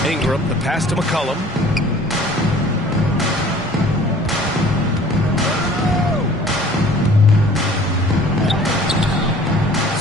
Ingram, the pass to McCollum.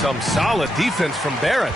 Some solid defense from Barrett.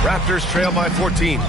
Raptors trail by 14.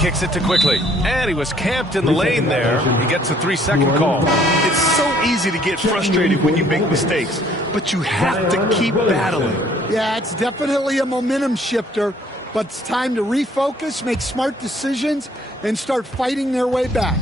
Kicks it to Quickly. And he was camped in the lane there. He gets a 3-second call. It's so easy to get frustrated when you make mistakes, but you have to keep battling. Yeah, it's definitely a momentum shifter, but it's time to refocus, make smart decisions, and start fighting their way back.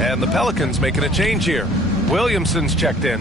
And the Pelicans making a change here. Williamson's checked in.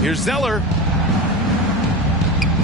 Here's Zeller.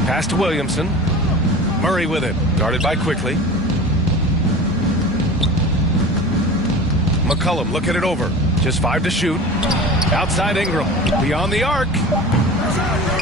Pass to Williamson. Murray with it. Guarded by Quickly. McCollum looking it over. Just 5 to shoot. Outside Ingram. Beyond the arc.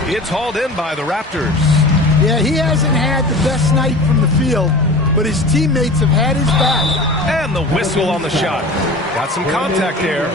It's hauled in by the Raptors. Yeah, he hasn't had the best night from the field, but his teammates have had his back. And the whistle on the shot. Got some contact there.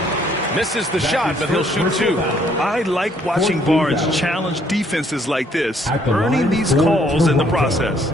Misses the shot, but he'll shoot 2. I like watching Barnes challenge defenses like this, earning these calls in the process.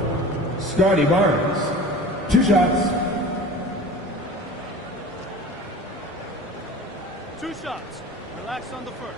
Scotty Barnes, 2 shots. 2 shots. Relax on the first.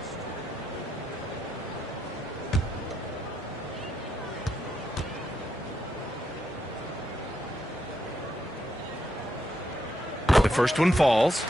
The first one falls.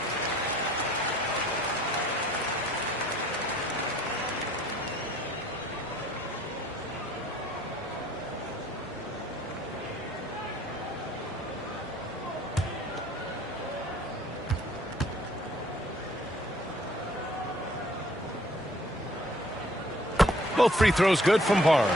Both free throws good from Barnes.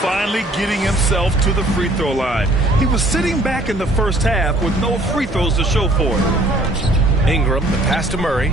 Finally getting himself to the free throw line. He was sitting back in the first half with no free throws to show for it. Ingram, the pass to Murray.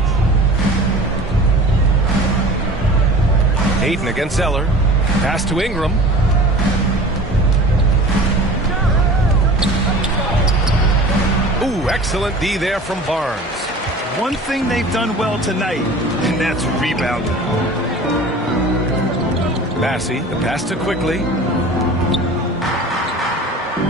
Ayton against Zeller. Pass to Ingram. Ooh, excellent D there from Barnes. One thing they've done well tonight, and that's rebounding. Massey, the pass to Quickly.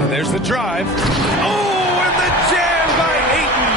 And there's the drive. Oh, and the jam by Ayton.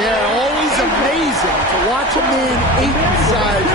Yeah, always amazing to watch a man Ayton's size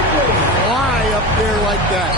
fly up there like that.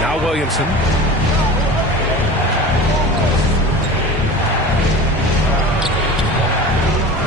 Now Williamson.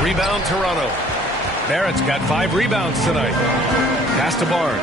Rebound Toronto. Barrett's got 5 rebounds tonight. Pass to Barnes.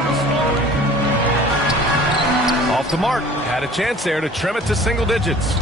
Off the mark. Had a chance there to trim it to single digits.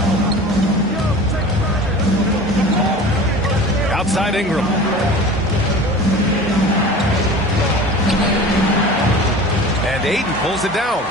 Outside Ingram. And Ayton pulls it down.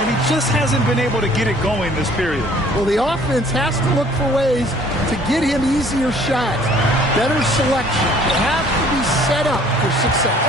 And he just hasn't been able to get it going this period. Well, the offense has to look for ways to get him easier shots. Better selection. You have to be set up for success.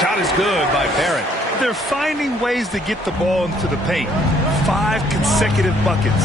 Shot is good by Barrett. They're finding ways to get the ball into the paint. 5 consecutive buckets.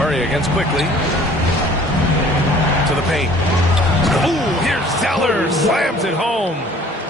Murray against Quickly. To the paint. Ooh, here's Zeller. Slams it home.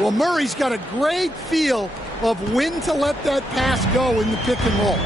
Well, Murray's got a great feel of when to let that pass go in the pick and roll.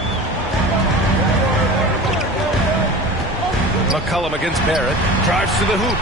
McCollum against Barrett. Drives to the hoop.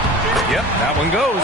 Yep, that one goes.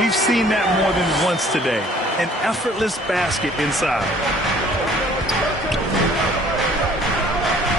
We've seen that more than once today. An effortless basket inside.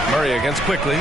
Murray against Quickly.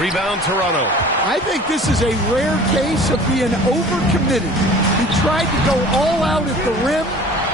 Rebound Toronto. I think this is a rare case of being overcommitted. He tried to go all out at the rim,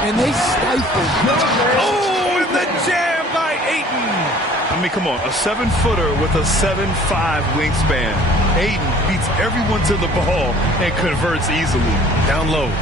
and they stifled. Oh, and the jam by Ayton. I mean, come on, a 7-footer with a 7'5" wingspan. Ayton beats everyone to the ball and converts easily. Down low.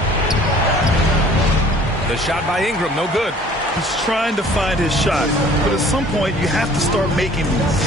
The shot by Ingram, no good. He's trying to find his shot, but at some point you have to start making these.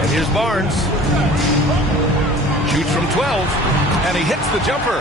And here's Barnes. Shoots from 12, and he hits the jumper.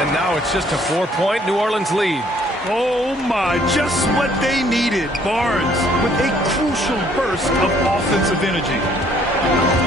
And now it's just a 4-point New Orleans lead. Oh my, just what they needed. Barnes with a crucial burst of offensive energy.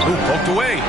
Ooh, poked away.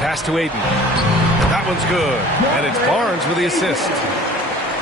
Pass to Ayton. That one's good. And it's Barnes with the assist.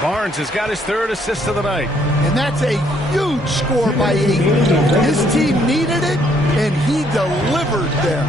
Barnes has got his 3rd assist of the night. And that's a huge score by Ayton. His team needed it, and he delivered there.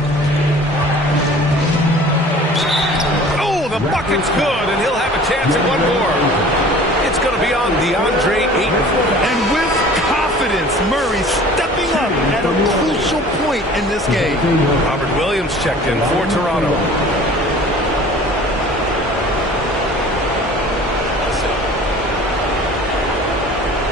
Oh, the bucket's good, and he'll have a chance at one more. It's going to be on DeAndre Ayton. And with confidence, Murray stepping up at a crucial point in this game. Robert Williams checked in for Toronto.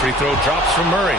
Free throw drops from Murray.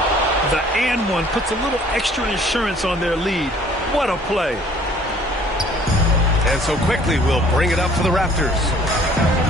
The and one puts a little extra insurance on their lead. What a play. And so Quickly will bring it up for the Raptors.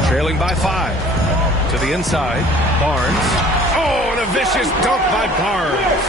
Trailing by 5. To the inside. Barnes. Oh, and a vicious dunk by Barnes.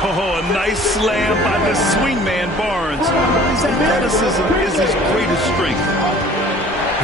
Oh, a nice slam by the swingman Barnes. His athleticism is his greatest strength.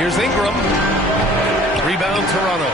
Here's Ingram. Rebound Toronto.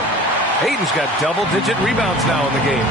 Ayton's got double-digit rebounds now in the game.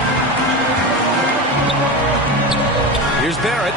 Here's Barrett.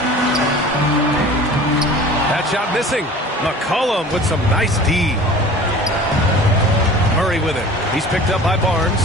That shot missing. McCollum with some nice D. Murray with it. He's picked up by Barnes.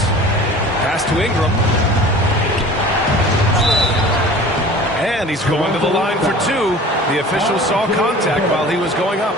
Pass to Ingram. And he's going to the line for 2. The official saw contact while he was going up.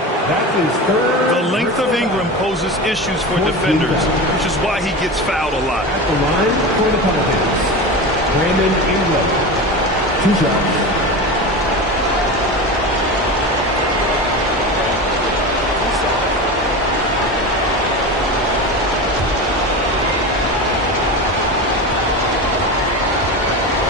The length of Ingram poses issues for defenders, which is why he gets fouled a lot. At the line for the Pelicans, Brandon Ingram. 2 shots.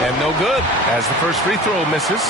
And no good, as the first free throw misses.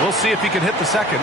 We'll see if he can hit the second.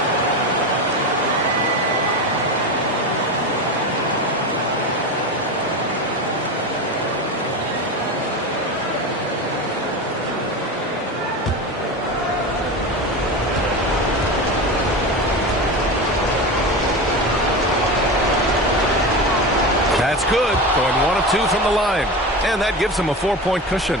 good, going 1 of 2 from the line. And that gives him a 4-point cushion.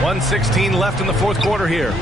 1:16 left in the fourth quarter here.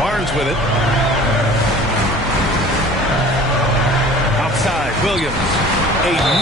Barnes with it. Outside, Williams. Ayton.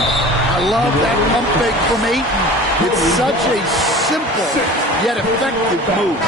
I love that pump fake from Ayton. It's such a simple yet effective move.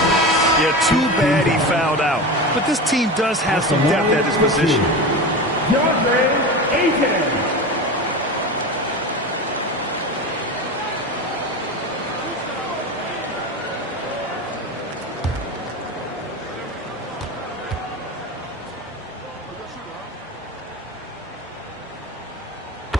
Yeah, too bad he fouled out. But this team does have some depth at his position. Ayton.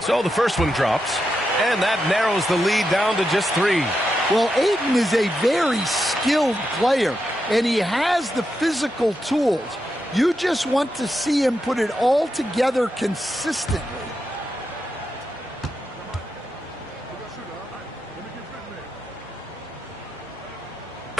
So the first one drops, and that narrows the lead down to just 3. Well, Ayton is a very skilled player, and he has the physical tools. You just want to see him put it all together consistently.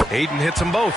Ayton hits them both.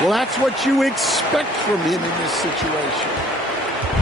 Well, that's what you expect from him in this situation.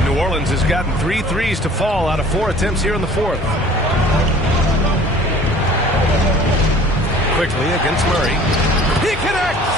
New Orleans has gotten 3 threes to fall out of 4 attempts here in the fourth. Quickly against Murray. He connects!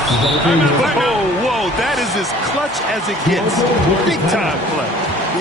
Whoa, that is as clutch as it gets. Big time play.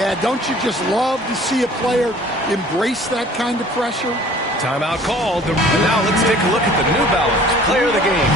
Yeah, don't you just love to see a player embrace that kind of pressure? Timeout called. And now let's take a look at the New Balance player of the game,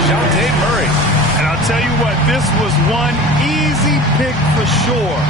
DeJounte Murray. And I'll tell you what, this was one easy pick for sure.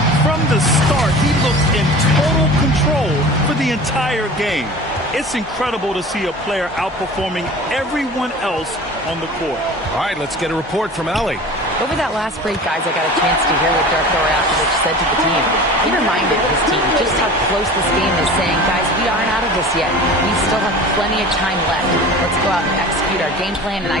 From the start, he looked in total control for the entire game. It's incredible to see a player outperforming everyone else on the court. All right, let's get a report from Allie. Over that last break, guys, I got a chance to hear what Darko Rajakovic said to the team. He reminded his team just how close this game is, saying, guys, we aren't out of this yet. We still have plenty of time left. Let's go out and execute our game plan, and I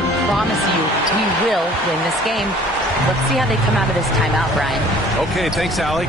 promise you, we will win this game. Let's see how they come out of this timeout, Brian. Okay, thanks, Allie.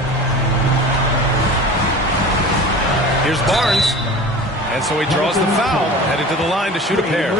Here's Barnes. And so he draws the foul, headed to the line to shoot a pair.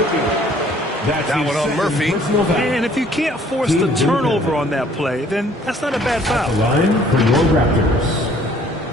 That one on Murphy. And if you can't force the turnover on that play, then that's not a bad foul. Line for your Raptors.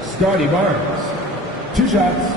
Scotty Barnes. 2 shots.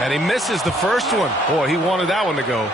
And he misses the first one. Boy, he wanted that one to go.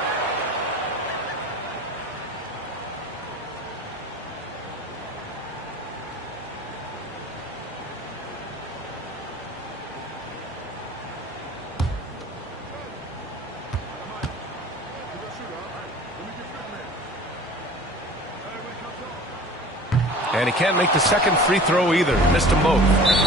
And he can't make the second free throw either. Missed them both.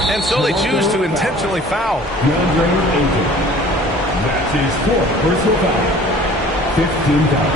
And so they choose to intentionally foul. That's his 4th personal foul. 15 foul.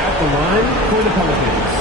At the line for the Pelicans,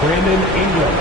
Brandon Ingram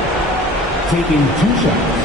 taking 2 shots.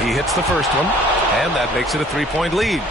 He hits the first one, and that makes it a 3-point lead.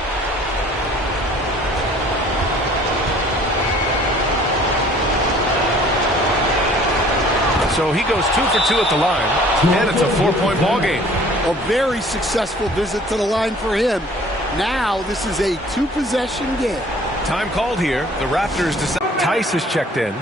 So he goes 2 for 2 at the line, and it's a 4-point ball game. A very successful visit to the line for him. Now this is a 2-possession game. Time called here. The Raptors decide. Tice is checked in.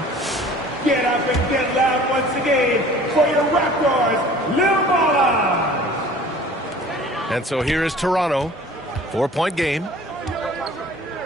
Get up and get loud once again for your Raptors, Lil Ballers. And so here is Toronto. 4-point game.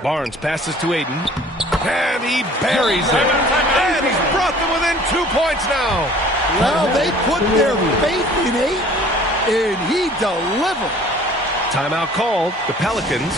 Barnes passes to Ayton. And he buries it. And he's brought them within 2 points now. Well, they put their faith in Ayton, and he delivered. Timeout called. The Pelicans.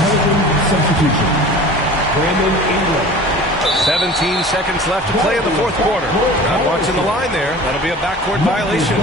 Pelicans substitution. Brandon Ingram. 17 seconds left to play in the fourth quarter. Not watching the line there. That'll be a backcourt violation.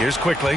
Here's Quickly.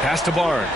Pass to Barnes.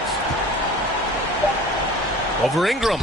Over Ingram.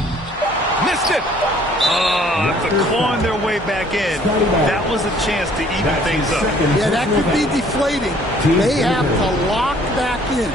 Missed it. After clawing their way back in, that was a chance to even things up. Yeah, that could be deflating. They have to lock back in.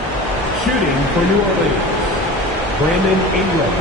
Shooting for New Orleans, Brandon Ingram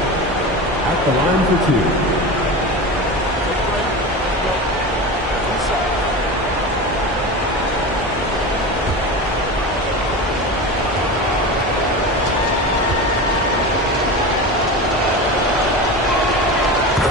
at the line for two.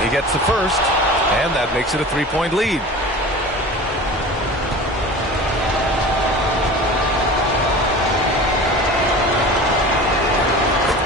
He gets the first, and that makes it a 3-point lead.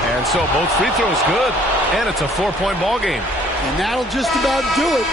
And so both free throws good, and it's a 4-point ball game. And that'll just about do it.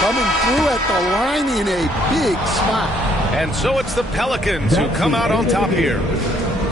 Coming through at the line in a big spot. And so it's the Pelicans who come out on top here.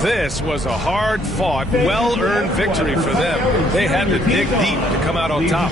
This was a hard-fought, well-earned victory for them. They had to dig deep to come out on top.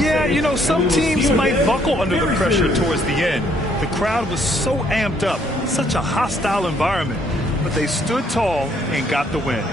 Yeah, you know, some teams might buckle under the pressure towards the end. The crowd was so amped up, such a hostile environment. But they stood tall and got the win.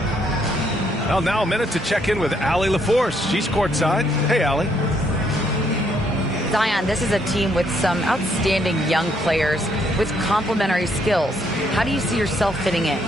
Well, now a minute to check in with Allie LaForce. She's courtside. Hey, Allie. Zion, this is a team with some outstanding young players with complementary skills. How do you see yourself fitting in?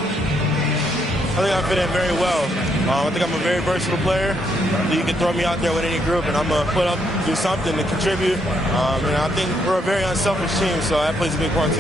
I think I fit in very well. I think I'm a very versatile player. You can throw me out there with any group, and I'm going to put up, do something to contribute. And I think we're a very unselfish team, so that plays a big part too.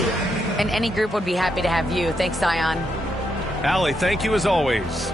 And any group would be happy to have you. Thanks, Zion. Allie, thank you as always.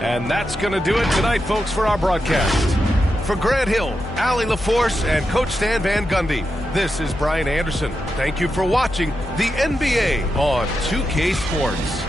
And that's going to do it tonight, folks, for our broadcast. For Grant Hill, Allie LaForce, and Coach Stan Van Gundy, this is Brian Anderson. Thank you for watching the NBA on 2K Sports.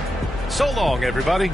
So long, everybody.